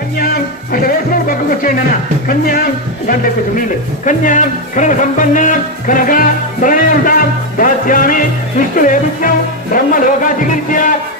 కన్యాం అంటే వేసుకుని పక్కకు వచ్చేయండి అన్న. కన్యాం దాంట్లో కొంచెం నీళ్ళు కన్యాం కనక సంపన్న కనక ప్రణయుతాం దాస్యామి విష్ణువేదిత్యం బ్రహ్మలోకాధికృత్య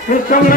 విశ్వంన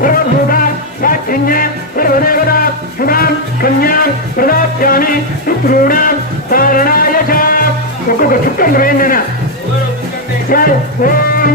సర్వభూత సాక్షిణ్య సర్వదేవత సునాం కన్యాం ప్రదాస్యామి పితॄణాం తారణాయ చ. ఒక్కొక్క చుట్టం వేయండిన. ఓం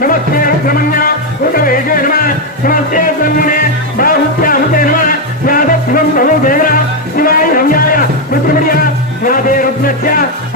నమస్తే రమణ్య ఉదవేజ నమ నమస్తే బ్రహ్మణే బాహుత్యాముతే నమ యాదత్వం బహుదేవ శివాయ రమ్యాయ రుద్రమణ్య యాదే రుద్రస్య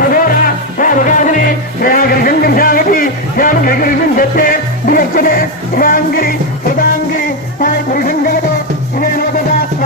అఘోర పావగాదిని శ్రేయాగ్రహం శాగతి శ్యామగ్రహం దత్తే దిగచ్చతే శివాంగిరి ప్రదాంగిరి సాయ పురుషం జగతో శివేనోదాత్మ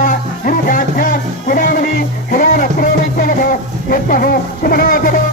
హింసాధ్య పురాణి శివానప్రోవిత్యవతో యత్మహో సుమనోజతో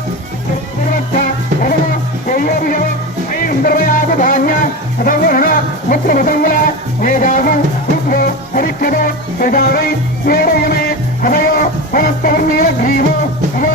ముత్రముతంగుల వేదాహం రుద్రో హరిక్షదో ప్రజావై వేదయమే హదయో పరస్తవర్ణీల గ్రీవో హదో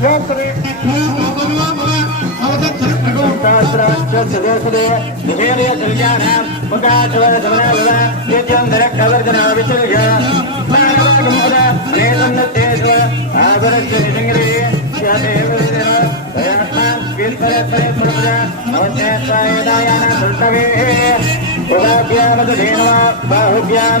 బాహుభ్యాం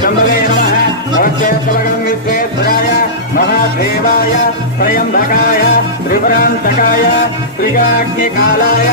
శంభవే నమః నమస్యేశ్వరం విశ్వేశ్వరాయ మహాదేవాయ త్రయంబకాయ త్రిపురాంతకాయ త్రిగాగ్నికాలాయ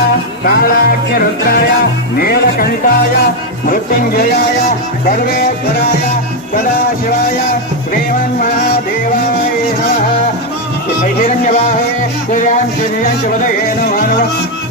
కాళాగ్నిరుద్రాయ నీలకంఠాయ మృత్యుంజయాయ సర్వేశ్వరాయ సదాశివాయ శ్రీమన్మహాదేవాయ నమః. హిరణ్యవాహే శ్రీయాంశవదయే నమః.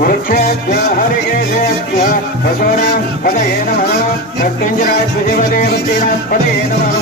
వృక్షేభ్య హరికేశేభ్య పశూనాం పదయే నమః. మృత్యుంజయాయ శివదేవతీనాం పదయే నమః.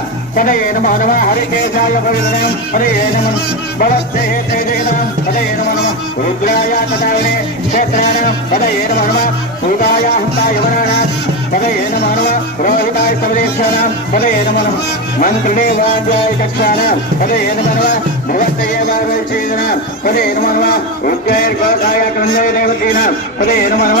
పదయే నమో నమ. హరికేశాయ పవిత్రాం పదయే నమః. బలస్తే తేజేనాం పదయే నమో నమ. రుద్రాయ తదావినే క్షేత్రాణాం పదయే నమో నమ. భూతాయ హంతాయ వరాణాం పదయే నమో నమ. పురోహితాయ సమరేశ్వరాం పదయే నమో నమ. మంత్రదేవాద్యాయ కక్షాణాం పదయే నమో నమ. భగవత్తయే వావేచీనాం పదయే నమో నమ. రుద్రైర్గోదాయ క్రందయ దేవతీనాం పదయే నమో నమ.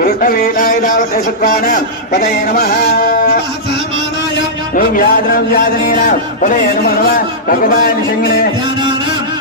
వృత్తవేదాయ దావతే శుక్రాణాం పదయే నమః. వ్యాధనేనాం పదయే నమో నమ. భగవాన్ నిషంగినే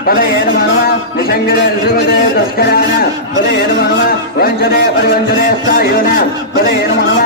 పదయే నమో నమ. నిషంగిరే శ్రీమతే తస్కరాణాం పదయే నమో నమ. వంచనే పరివంచనే స్థాయూనాం పదయే నమో నమ.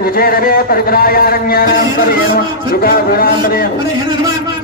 విజయరవే పరికరాయారణ్యానాం పదయే నమః. సుఖాభురాం పదయే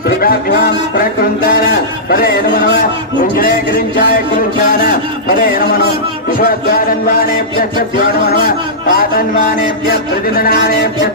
సుఖాభ్యాం ప్రకృంతానాం పదయే నమో నమ. కుంజరే గిరించాయ కురుచానాం పదయే నమో నమ. విశ్వద్వారన్వానేభ్యో నమో నమ. పాతన్వానేభ్య ప్రతిదినానేభ్యో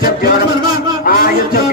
నమో నమ. ఆయుష్భ్యో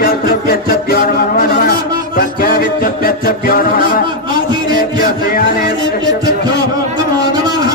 నమో నమ. సత్యవిత్యభ్యో నమో నమ. ఆధీనేభ్య శ్రేయానేభ్యో నమో నమః.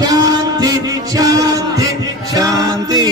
శాంతి శాంతి శాంతి.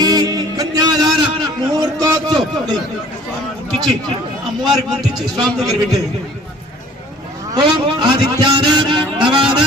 కన్యాదాన ముహూర్తోత్సవం ముట్టించి అమ్మవారికి ముట్టించి స్వామి దగ్గర పెట్టేది. ఓం ఆదిత్యాన నవాన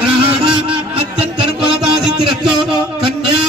గ్రహాణ అత్యంత అనుకూలతా సిద్ధిరస్తో కన్యా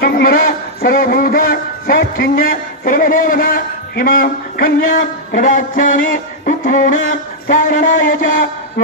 సంమర సర్వభూత సాక్షిణ్య సర్వదేవత హిమాం కన్యా ప్రదాచ్యామి పుత్రోణాం సారణాయ చ.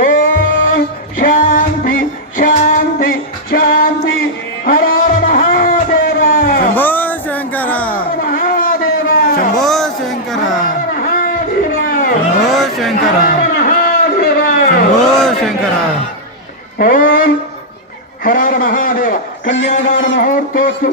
ఓం శాంతి శాంతి శాంతి. హర హర మహాదేవ శంభో శంకర మహాదేవ శంభో శంకర మహాదేవ శంభో శంకర మహాదేవ. శంభో శంకర. ఓం హర మహాదేవ. కన్యాదాన మహోర్తోస్తు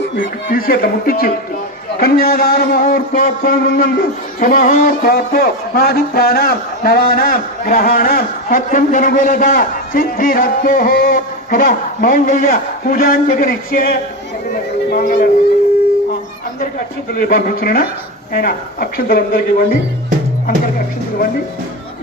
తీసేట్ల ముట్టించి కన్యాదాన మహోర్తోత్సవం సుమహోర్తోత్సవ ఆదిత్యానాం నవానాం గ్రహాణాం అత్యంతనుకూలత సిద్ధిరస్తో కదా మాంగళ్య పూజాంచకరిష్యే. అందరికి అక్షంతలు పంపించిన ఆయన అక్షంతలు అందరికి ఇవ్వండి, అందరికి అక్షంతలు ఇవ్వండి.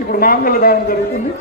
ఇప్పుడు మాంగళ్య దానం జరుగుతుంది.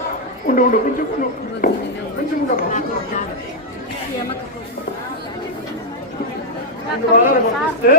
ఉండు ఉండు కొంచెం కొంచెం ఉండమ్మా. పంపిస్తే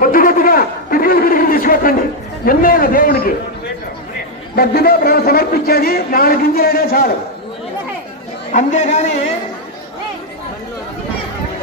కొద్ది కొద్దిగా పిడికిలు తీసుకొచ్చండి. ఎన్నైనా దేవునికి బద్దిలో సమర్పించేది 4 గింజలైనా చాలు. అంతేగాని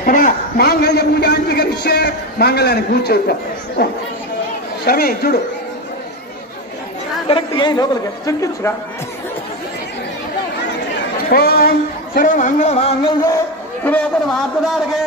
కదా మాంగళ్య పూజాంచి కలిస్తే మాంగళ్యాన్ని పూజ చేస్తాం. స్వామి చూడు కరెక్ట్గా లోపలికి చుట్టించుగా. ఓం సర్వమంగళ మాంగళ్యే శివేతర మాతదారకే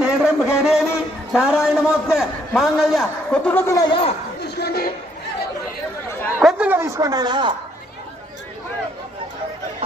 నేత్రంపకేదేవి నారాయణ మోక్ష మాంగళ్య. కొద్దిగా తీసుకోండి, కొద్దిగా తీసుకోండి. ఆయన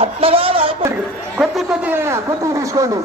అట్లగా కొద్దిగా తీసుకోండి.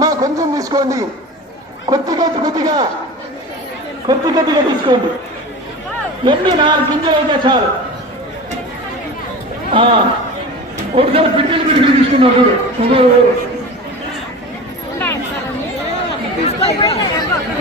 మా కొంచెం తీసుకోండి, కొద్దిగా తీసుకోండి. ఎన్ని 4 గింజలు అయితే చాలు. ఒకసారి పిడికిలు తీసుకున్నాడు.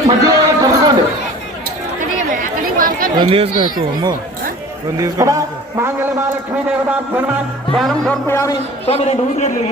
మధ్యలో తప్పకండి. అమ్మో మాంగళ్య మహాలక్ష్మీ దేవతాత్మన ధ్యానం సమర్పయామి. స్వామి 2 ఊపిరిగడ్డలు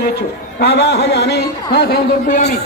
ఇవ్వచ్చు. ఆవాహయామి నాశనం సమర్పయామి.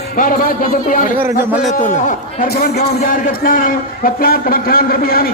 పత్రార్థమక్షాన్ని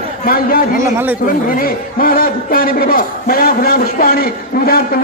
మాలాపుష్పాన్ని ప్రభ మయా గుణా పుష్పాన్ని పూజార్థం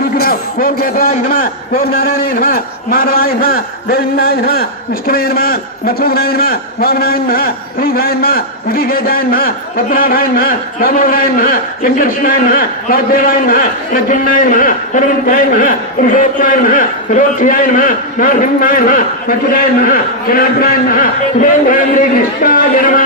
ఓం కేతరాయ నమ, ఓం నారాయణ నమ, మాధవాయ నమ, గోవిందాయ నమ, విష్ణువే నమ, మధుసూదనాయ నమ, వామనాయ నమ, శ్రీధాయ నమ, ఋషికేశాయ నమ, పద్మనాభాయ నమ, రామోదరాయ నమ, శంకర్షణాయ నమ, వాసుదేవాయ నమ, ప్రద్యుమ్నాయ నమ, హనుమంతాయ నమ, పురుషోత్తమాయ నమ, సరోక్షయాయ నమ, నారసింహాయ నమ, మచ్చుదాయ నమ, జనార్దనాయ నమ, సురేంద్రాయ కృష్ణాయ నమ.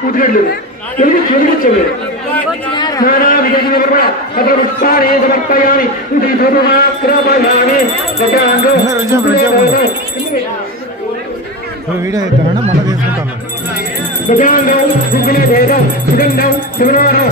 పూజలు వెలిగించలేదు. నానా విజయ పుష్పాన్ని సమర్పయామి. వీడియో అవుతానన్నా మళ్ళీ తీసుకుంటాను. గజాంగం సుగంధం సుగంధం శివనారం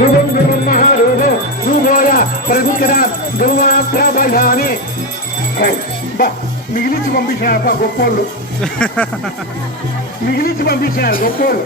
రూపం రూపం మహారూపో రూపోయ ప్రగుకరాం గౌవాప్రభయామి. మిగిలించి పంపించారు గొప్పోళ్ళు, మిగిలించి పంపించారు గొప్పోళ్ళు.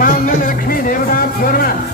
మాంగళ్యలక్ష్మీ దేవతా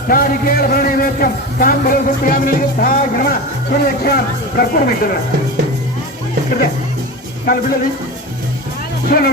నారికేళ నైవేద్యం సాంబరూపయామి సూర్యక్షాం కర్పూరం పెట్టారు. నాలుగు పిల్లలు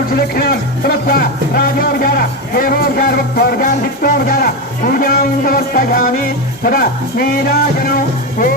సులక్షణం సమస్త రాజోపచార దేవోపచార భక్తోపచార చిత్తోపచార పూజాం సమర్పయామి. సదా నీరాజనం ఓ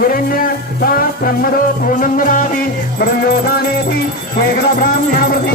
హిరణ్య బ్రహ్మదో పూర్ణందరాది బ్రహ్మోదానేతి ఏకద బ్రాహ్మణావృతి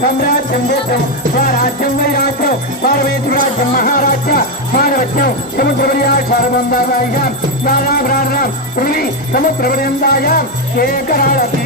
సామ్రాజ్యం దేశం స్వరాజ్యం వైరాజ్యం పార్వేశ్వరాజ్యం మహారాజ్య మానవజ్ఞం సముద్రపర్యాక్షారబంధాయాం నానాభ్రాణాం పృథివీ సముద్రపర్యంతాయాం ఏకరాళతి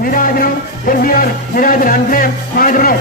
నిరాజనం నిరాజనాంతరే మాజనం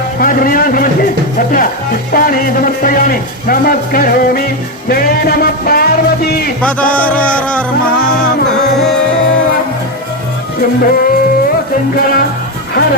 సమస్య తత్ర పుష్పాణి సమర్పయామి. నమస్కరోమి. జయ నమ పార్వతీ శంభో శంకర హర.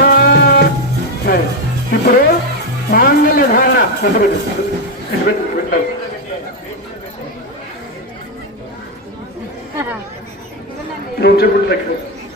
ఇప్పుడు మాంగళ్య ధార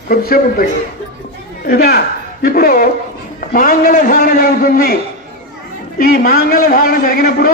కొద్దిసేపు ఉంటుంది. ఇక ఇప్పుడు మాంగళ్య ధారణ జరుగుతుంది. ఈ మాంగళ్య ధారణ జరిగినప్పుడు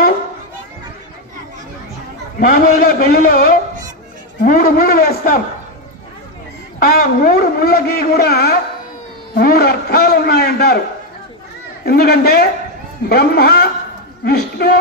మామూలుగా పెళ్లిలో 3 ముళ్ళు వేస్తాం. ఆ 3 ముళ్ళకి కూడా 3 అర్థాలు ఉన్నాయంటారు. ఎందుకంటే బ్రహ్మ విష్ణు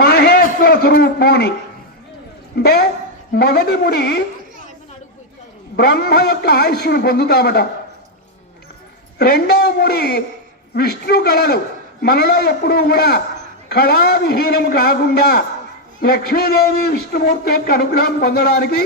మహేశ్వర స్వరూపమని. అంటే మొదటి ముడి బ్రహ్మ యొక్క ఆయుష్ను పొందుతామట. రెండవ ముడి విష్ణు కళలు, మనలో ఎప్పుడూ కూడా కళావిహీనము కాకుండా లక్ష్మీదేవి విష్ణుమూర్తి యొక్క అనుగ్రహం పొందడానికి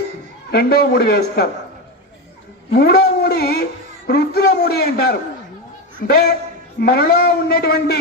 రెండవ ముడి వేస్తారు. మూడవ ముడి రుద్రముడి అంటారు. అంటే మనలో ఉన్నటువంటి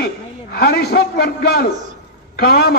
హరిషత్ వర్గాలు, కామ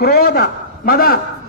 క్రోధ మద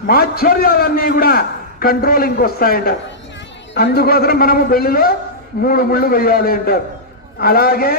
మాత్సర్యాలన్నీ కూడా కంట్రోలింగ్కి వస్తాయంటారు. అందుకోసం మనము పెళ్లిలో 3 ముళ్ళు వేయాలి అంటారు. అలాగే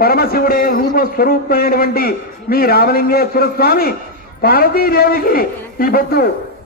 పరమశివుడే రూప స్వరూపమైనటువంటి మీ రామలింగేశ్వర స్వామి పార్వతీదేవికి ఈ పొద్దు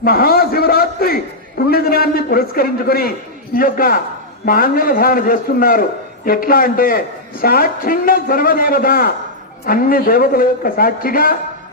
మహాశివరాత్రి పుణ్యదినాన్ని పురస్కరించుకొని ఈ యొక్క మాంగళ్య ధారణ చేస్తున్నారు. ఎట్లా అంటే సాక్షిణ సర్వదేవత, అన్ని దేవతల యొక్క సాక్షిగా,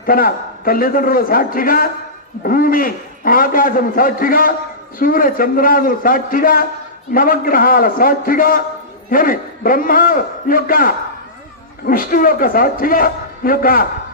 తన తల్లిదండ్రుల సాక్షిగా, భూమి ఆకాశం సాక్షిగా, సూర్య చంద్రాదుల సాక్షిగా, నవగ్రహాల సాక్షిగా, ఏమి బ్రహ్మ యొక్క విష్ణు యొక్క సాక్షిగా ఈ యొక్క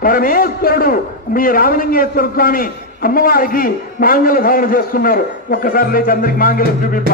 పరమేశ్వరుడు మీ రామలింగేశ్వర స్వామి అమ్మవారికి మాంగళ్య ధారణ చేస్తున్నారు. ఒక్కసారి లేచి అందరికి మాంగళ్యం చూపిప్ప.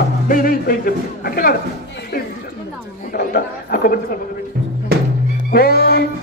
అట్లా కాదు,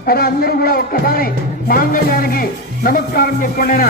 అది అందరూ కూడా ఒక్కసారి మాంగళ్యానికి నమస్కారం చేసుకోండినా.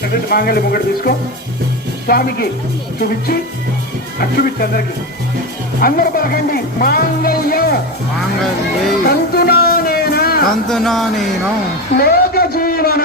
దగ్గరికి మాంగళ్య ముగ్గడు తీసుకో, స్వామికి చూపించి అటు చూపించి అందరూ పలకండి. మాంగళ్యం సంతునా నేను లోక జీవన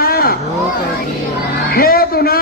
హేతునా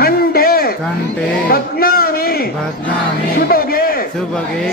ఖండే బద్నామి శుభగే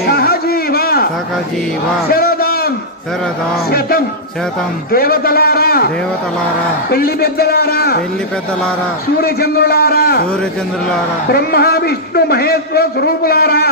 సహజీవ శరదాం శతం దేవతలారా పెళ్లి పెద్దలారా సూర్యచంద్రులారా బ్రహ్మ విష్ణు మహేశ్వర స్వరూపులారా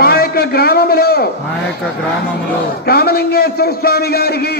మా యొక్క గ్రామములో రామలింగేశ్వర స్వామి గారికి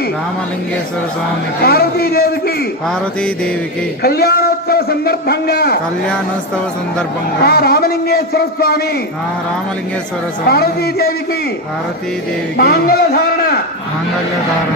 పార్వతీదేవికి కళ్యాణోత్సవ సందర్భంగా రామలింగేశ్వర స్వామి పార్వతీదేవికి మాంగళ్య ధారణ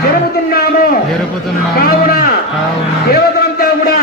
జరుపుతున్నాము. కావున దేవతలంతా కూడా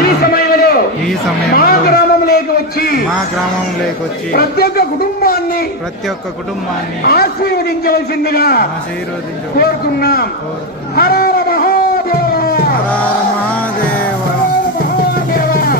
ఈ సమయంలో మా గ్రామంలోకి వచ్చి ప్రతి ఒక్క కుటుంబాన్ని ఆశీర్వదించవలసిందిగా కోరుతున్నాం. హర మహాదేవ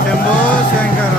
శంభో శంకర.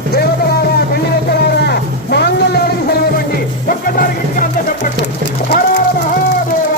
దేవతలారా పెళ్లి పెద్దలారా మాంగళ్యానికి సెలవివ్వండి. ఒక్కసారి అంత చెప్పట్టు. హర మహాదేవ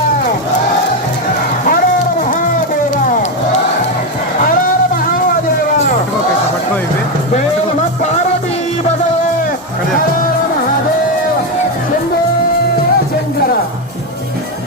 హర మహాదేవ హర మహాదేవ దేవ పార్వతీ పదే హర మహాదేవ శంభో శంకర.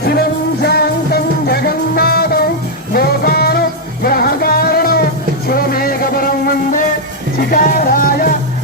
శివం శాంతం జగన్నాథం లోకానం గ్రహకారణం శివమేకపరం వందే శిఖారాయ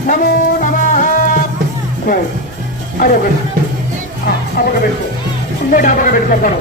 నమో నమః. అదొకటి అపకబెట్టుకో, ఇంకోటి అపకబెట్టుకోతాను,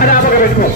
అది అపకబెట్టుకో.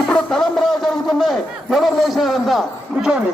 ఇప్పుడు తలంబ్రాలు జరుగుతున్నాయి. ఎవరు లేచినారంతా కూర్చోండి.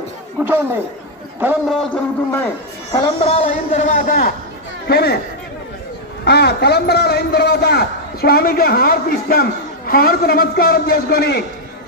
తలంబ్రాలు జరుగుతున్నాయి. తలంబ్రాలు అయిన తర్వాత స్వామికి హారతి ఇస్తాం. హారతి నమస్కారం చేసుకొని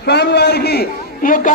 స్వామి వారికి ఈ యొక్క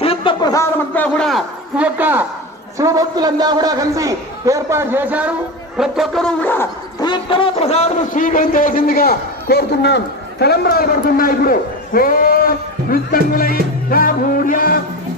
తీర్థ ప్రసాదం అంతా కూడా ఈ యొక్క శివభక్తులంతా కూడా కలిసి ఏర్పాటు చేశారు. ప్రతి ఒక్కరూ కూడా తీర్థ ప్రసాదం స్వీకరించవలసిందిగా కోరుతున్నాం. తలంబ్రాలు పడుతున్నాయి. ఇప్పుడు ఓ విత్తంగులై భూర్య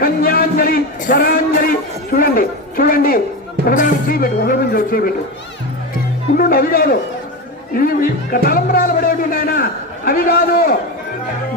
కన్యాంజలి స్వరాంజలి. చూడండి ఒకదానికి చేయబెట్టు, ఒకదానికి చేయబెట్టు. ఉండు, అవి కాదు, ఇవి తలంబరాలు పడేవి నాయన, అవి కాదు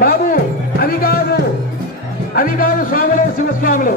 బాబు, అవి కాదు, అవి కాదు స్వాములు, శివస్వాములు.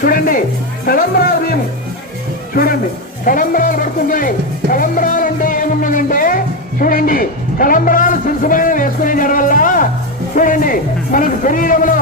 చూడండి తలంబరాలు మేము చూడండి, తలంబరాలు పడుతున్నాయి. తలంబరాలు అంటే ఏమున్నదంటే చూడండి, తలంబరాలు శిరసుపై వేసుకునే దాని వల్ల చూడండి మనకు శరీరంలో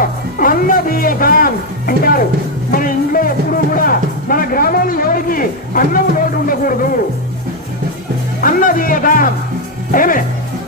అన్నదీయతాం అంటారు. మన ఇంట్లో ఎప్పుడూ కూడా మన గ్రామంలో ఎవరికి అన్నం లోటు ఉండకూడదు. అన్నదీయతాం ఏమే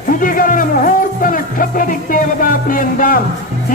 తిథికరణ ముహూర్త నక్షత్ర దిగ్దేవతా ప్రియంతాం.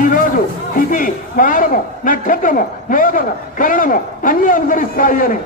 ఈ రోజు తిథి, వారము, నక్షత్రము, యోగము, కరణము అన్ని అనుసరిస్తాయి అని.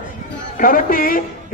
కాబట్టి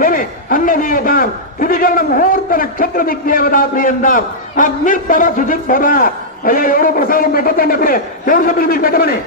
ఏమే అన్నదీయతాం తిథికరణ ముహూర్త నక్షత్ర దిగ్దేవతా ప్రియంతాం. అగ్నిర్భవ శుచిర్భవ. అయ్యా ఎవరో ప్రసాదం పెట్టద్దండి, అప్పుడే ఎవరు చెప్పి మీకు పెట్టమని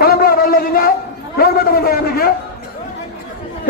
తలంలో వెళ్ళలేదుగా ఎవరు పెట్టమంటారు? మీకు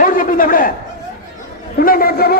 ఎవరు చెప్పింది? అప్పుడే ఉండండి డాక్టర్,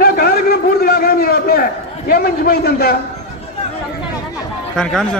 నా కార్యక్రమం పూర్తి కాగా మీరు అప్పుడే ఏం మంచిపోయిందంట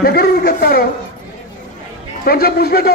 ఎక్కడ చెప్తారు? కొంచెం పూసిపెట్టు.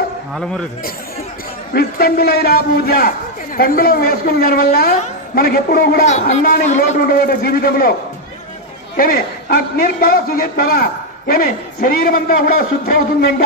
విస్తండులైన పూజ తండ్రులం వేసుకున్న దాని వల్ల మనకి ఎప్పుడూ కూడా అన్నానికి లోటు ఉండదు జీవితంలో. ఏమి నిర్భవ సుజిత్భవ, ఏమి శరీరం అంతా కూడా శుద్ధి అవుతుందంట.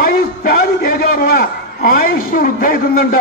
ఆయుష్టాది తేజోభవ, ఆయుష్ వృద్ధి అవుతుందంట.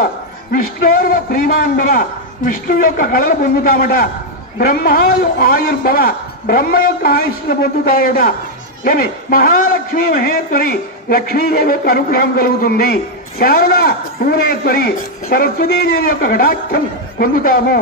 విష్ణోర్వ శ్రీమాన్భవ, విష్ణు యొక్క కళలు పొందుతామట. బ్రహ్మాయు ఆయుర్భవ, బ్రహ్మ యొక్క ఆయుష్ను పొందుతాయట. ఏమి మహాలక్ష్మీ మహేశ్వరి, లక్ష్మీదేవి యొక్క అనుగ్రహం కలుగుతుంది. శారద పూరేశ్వరి, సరస్వతీదేవి యొక్క కటాక్షం పొందుతాము.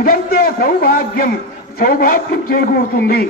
ఇదంతే సౌభాగ్యం, సౌభాగ్యం చేకూరుతుంది.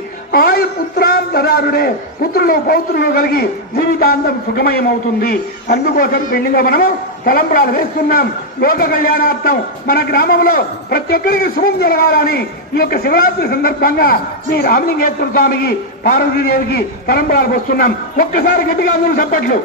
ఆయు పుత్రాంతరారుడే, పుత్రులు పౌత్రులు కలిగి జీవితాంతం సుఖమయమవుతుంది. అందుకోసం పెళ్లిలో మనము తలంబ్రాలు వేస్తున్నాం. లోక కళ్యాణార్థం మన గ్రామంలో ప్రతి ఒక్కరికి శుభం జరగాలని ఈ యొక్క శివరాత్రి సందర్భంగా మీ రామలింగేశ్వర స్వామికి, పార్వతీదేవికి తలంబ్రాలు వస్తున్నాం. ఒక్కసారి గట్టిగా అందరూ చప్పట్లు.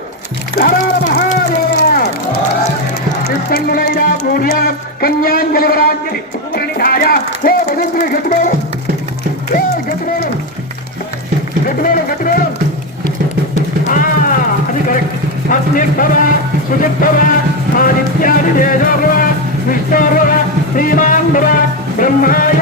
మహాదేవ పూర్య కన్యాంజలివరాజ్ఞి అది కరెక్ట్. అగ్నిర్భవ సుజిత్భవ ఆదిత్యాది తేజోభవ విష్ణోర్భవ శ్రీమాన్భవ బ్రహ్మాయ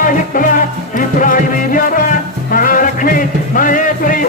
ఆయుర్భవ త్రిపురాయ వీర్యోభవ మహాలక్ష్మి మహేశ్వరి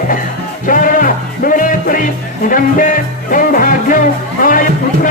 శారద భువనేశ్వరి. ఇదంతే సౌభాగ్యం ఆయు పుత్ర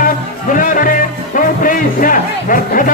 పునరుడే పౌత్రైశ్చ వర్ధత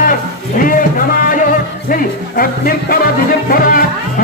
శ్రీయమాయో శ్రీ అగ్నిర్భవ సుజిత్భవ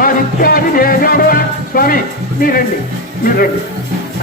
ఆదిత్యాది తేజోభవ. స్వామి మీరండి, మీరండి.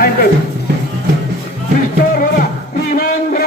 ఆయన విష్ణోర్భవ శ్రీమాంధ్ర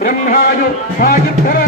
బ్రహ్మాయు ఆయుర్ధర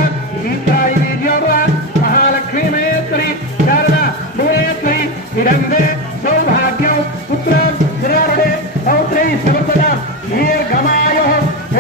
గీతాయ వీర్యోభవ మహాలక్ష్మీ మహేశ్వరి శారద భువనేశ్వరి. ఇదంతే సౌభాగ్యం పుత్ర పునరుడే పౌత్రై సమర్థత దీర్ఘమాయో.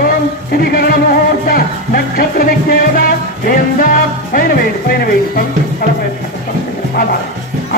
ఓం తిథికరణ ముహూర్త నక్షత్ర దిగ్దేవత ప్రియందా. పైన వేయండి, పైన వేయండి,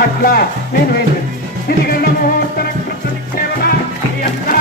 అట్లా నేను వేయండి. తిథికరణ ముహూర్త నక్షత్ర దిగ్దేవత ప్రియందా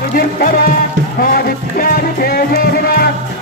సుజిర్భవ ఆదిత్యాది తేజోభవ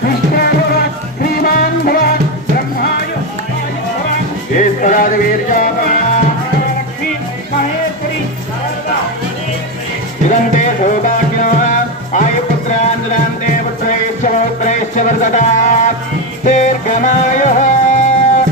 విష్ణోభవ శ్రీమాన్భవ బ్రహ్మాయ ఈశ్వరాది వీర్యోభవ లక్ష్మీ మహేశ్వరి. ఇదంతే సౌభాగ్యం ఆయుపుత్రాంజనాంతే పుత్రైశ్చ పౌత్రైశ్చ వర్ధతాత్ దీర్ఘమాయుః.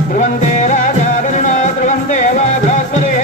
ధ్రువంతే రాజా గరుణో ధ్రువంతే బృహస్పతిః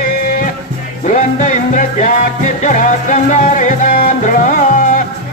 ధ్రువంత ఇంద్రస్యాగ్నిశ్చ రాష్ట్రం ధారయతాం ధ్రువో.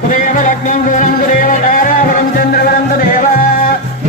తదేవ లగ్నం గుణం తదేవ తారావరం చంద్రవరం తదేవ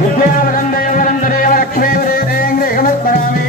విద్యావరం దైవవరం తదేవ లక్ష్మీవరేంద్రియమస్మరామి.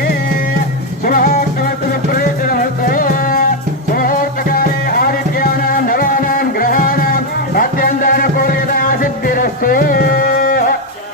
సుముహూర్తకాలే ఆదిత్యానాం నవానాం గ్రహాణాం అత్యంతానుకూల్యతా సిద్ధిరస్తు.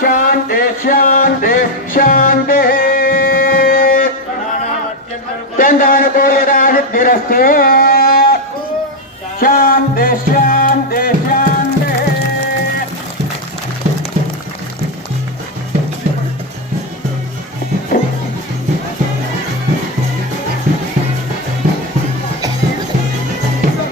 శాంతి శాంతి శాంతి. అత్యంతానుకూల్యతా సిద్ధిరస్తు. శాంతి శాంతి శాంతి.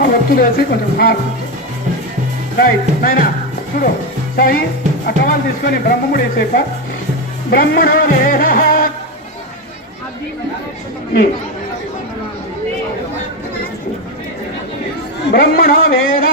ఆ వస్తువులు వేసి కొంచెం మార్పు. రైట్ నాయన చూడు సాయి, ఆ టవాలు తీసుకొని బ్రహ్మముడు వేసేప. బ్రహ్మణో దేహ బ్రహ్మణో వేద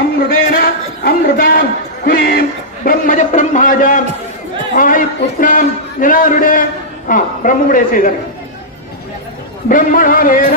అమృతేన అమృతాం కురీం బ్రహ్మజ బ్రహ్మాజ ఆయి పుత్రాం నిరారుడే బ్రహ్మముడేసేదని బ్రహ్మణో వేద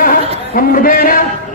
అమృతేన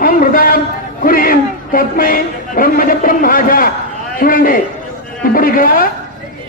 అమృతాం కురీం తస్మై బ్రహ్మజ బ్రహ్మాజ. చూడండి, ఇప్పుడు ఇక్కడ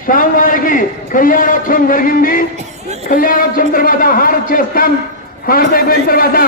స్వామివారికి కళ్యాణోత్సవం జరిగింది. కళ్యాణోత్సవం తర్వాత హారతి చేస్తాం. హారతి అయిపోయిన తర్వాత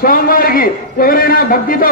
స్వామివారికి ఎవరైనా భక్తితో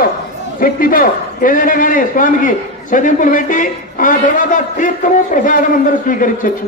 శక్తితో ఏదైనా కానీ స్వామికి చదింపులు పెట్టి ఆ తర్వాత తీర్థము ప్రసాదం అందరూ స్వీకరించవచ్చు.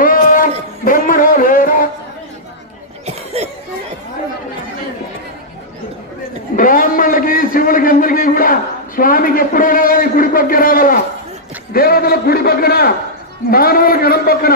ఓం బ్రహ్మణో వేద బ్రాహ్మణులకి శివులకి అందరికీ కూడా స్వామికి ఎప్పుడైనా కానీ కుడి పక్క రావాల. దేవతల కుడి పక్కన, మానవుల ఎడం పక్కన.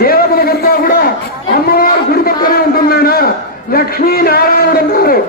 దేవతలకంతా కూడా అమ్మవారు కుడి పక్కనే ఉంటున్నాడా. లక్ష్మీనారాయణుడు అన్నారు.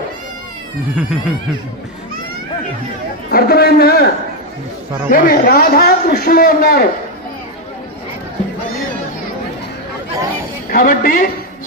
అర్థమైందా? ఏమి రాధాకృష్ణులు ఉన్నారు. కాబట్టి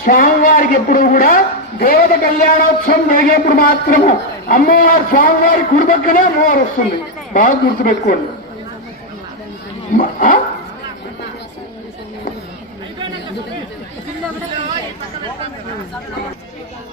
స్వామివారికి ఎప్పుడు కూడా దేవత కళ్యాణోత్సవం జరిగేప్పుడు మాత్రము అమ్మవారు స్వామివారి కుడి పక్కనే అమ్మవారు వస్తుంది. బాగా గుర్తుపెట్టుకోండి.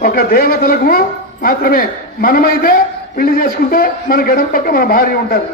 ఒక దేవతలకు మాత్రమే. మనమైతే పెళ్లి చేసుకుంటే మన గడం పక్క మన భార్య ఉంటుంది.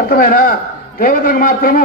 అర్థమైనా? దేవతలకు మాత్రము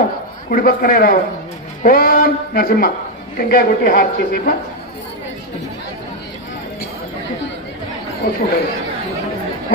కుడి పక్కనే రావాలి. ఓం నరసింహ టెంకాయ కొట్టి హారతి చేసి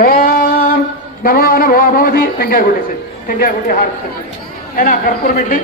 ఓం నమో నమో భవతి టెంకాయ కొట్టేసి టెంకాయ కొట్టి హారతి చేసి అయినా కర్పూరం పెట్టి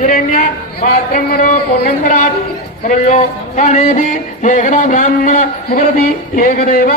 హిరణ్య పాత్రమ్మలో పూర్ణంతరాది ద్రవ్యో కానేది ఏకదా బ్రాహ్మణ ముగరతి ఏకదేవ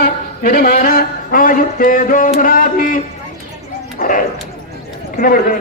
యజమాన ఆయుత్తేజోదరాది. కింద పడుతుంది.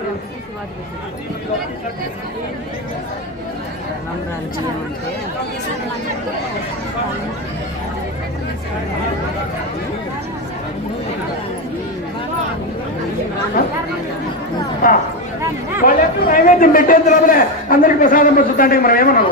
వాళ్ళకి నైవేద్యం పెట్టేన తర్వాతనే అందరికి ప్రసాదం వచ్చుద్దంటే మనం ఏమన్నా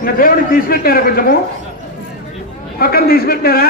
ఇంకా దేవుడికి తీసిపెట్టినారా? కొంచెము పక్కన తీసిపెట్టినారా?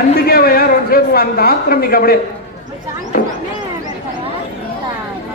అందుకే అయ్యా రెండుసేపు అంత ఆత్రం మీకు అప్పుడే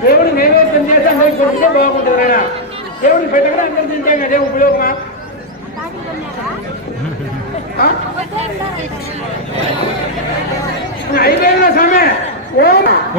దేవుడి నైవేద్యం చేసి అందరికి కొడితే బాగుంటుంది. అయినా దేవుడికి పెట్టకుండా అందరు తింటే అదే ఉపయోగమా? అయిపోయిన సమయం.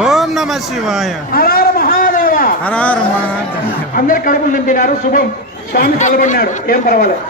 ఓం నమ శివాయ. హర మహాదేవ. హర మహాదేవ. అందరు కడుపులు నింపినారు. శుభం. స్వామి కలబడినాడు. ఏం పర్వాలేదు.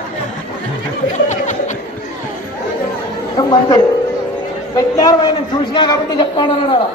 పెట్టారు. నేను చూసినా కాబట్టి చెప్తాను అన్నాడు.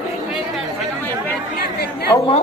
అవుమా?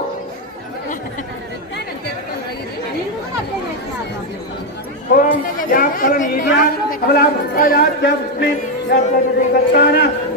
ఓం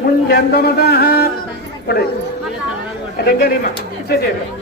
ముందెందమత దగ్గరమా ఇచ్చేసేది కదా.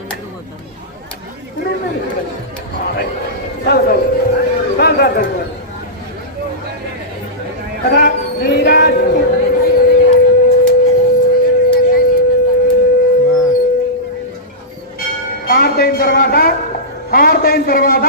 హారతైన తర్వాత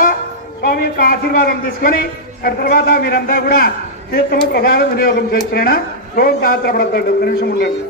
స్వామి యొక్క ఆశీర్వాదం తీసుకొని ఆ తర్వాత మీరంతా కూడా తీర్థము ప్రధాన వినియోగం చేస్తున్నా. రోజు తాత్రపడతాడు. నిమిషం ఉండండి.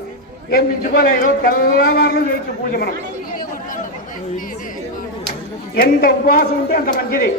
ఏం మించుకోలేదు. తెల్లవారులు చేయొచ్చు పూజ. మనం ఎంత ఉపవాసం ఉంటే అంత మంచిది.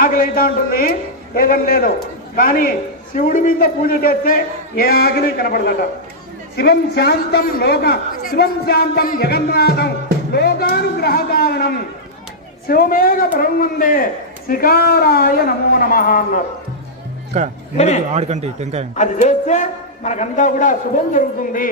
ఆకలి అయితే ఉంటుంది, లేదని లేదు. కానీ శివుడి మీద పూజ చేస్తే ఏ ఆకలి కనపడదట. శివం శాంతం జగన్నాథం లోకానుగ్రహ కారణం శివమేఘ బ్రహ్మందే శిఖారాయ నమో నమః అన్నారు. అది చేస్తే మనకంతా కూడా శుభం జరుగుతుంది.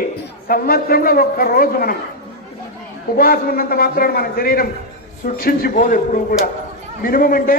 సంవత్సరంలో ఒక్క రోజు మనం ఉపవాసం ఉన్నంత మాత్రాన మన శరీరం సృష్టించిపోదు. ఎప్పుడు కూడా మినిమం అంటే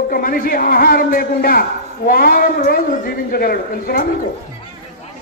ఒక్క మనిషి ఆహారం లేకుండా వారం రోజులు జీవించగలడు. తెలుసునా మీకు?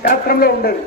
శాస్త్రంలో ఉండదు.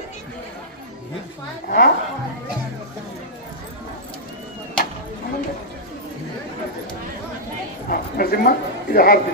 నరసింహ ఇది హారతి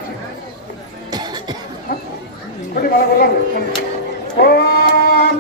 ఓం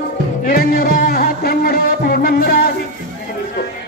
హిరణ్యరాహ బ్రహ్మడో పూర్ణందరాది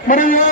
మరియు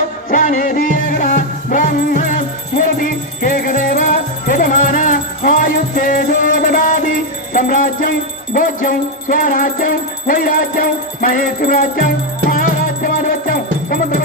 రాజ్యం స్వరాజ్యం వైరాజ్యం మహేశ్వర రాజ్యం మహారాజ్యం ఆధిపత్యం సముద్ర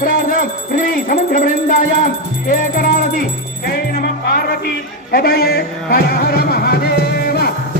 ప్రార్థం శ్రీ సముద్ర బృందాయాం ఏకరాణతి జై నమ పార్వతి హృదయే హర హర మహాదేవ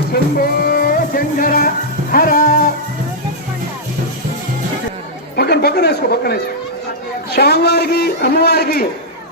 శంభో శంకర హర పక్కన వేసుకో స్వామివారికి అమ్మవారికి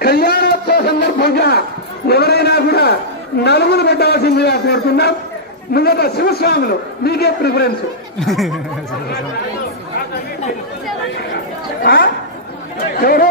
కళ్యాణోత్సవ సందర్భంగా ఎవరైనా కూడా నలుగురు పెట్టవలసిందిగా కోరుతున్నాం. ముందట శివస్వాములు మీకే ప్రిఫరెన్స్. ఎవరు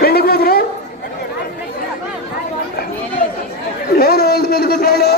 పెళ్లి కూతురు ఎవరు పెళ్లి కూతురు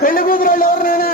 పెళ్లి కూతురు వాళ్ళు ఎవరు నేనా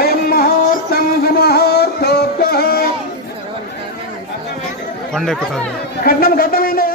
అయం ముహూర్తం సుముహూర్తోక్త కొండెక్కుతుంది కట్నం గతమైందే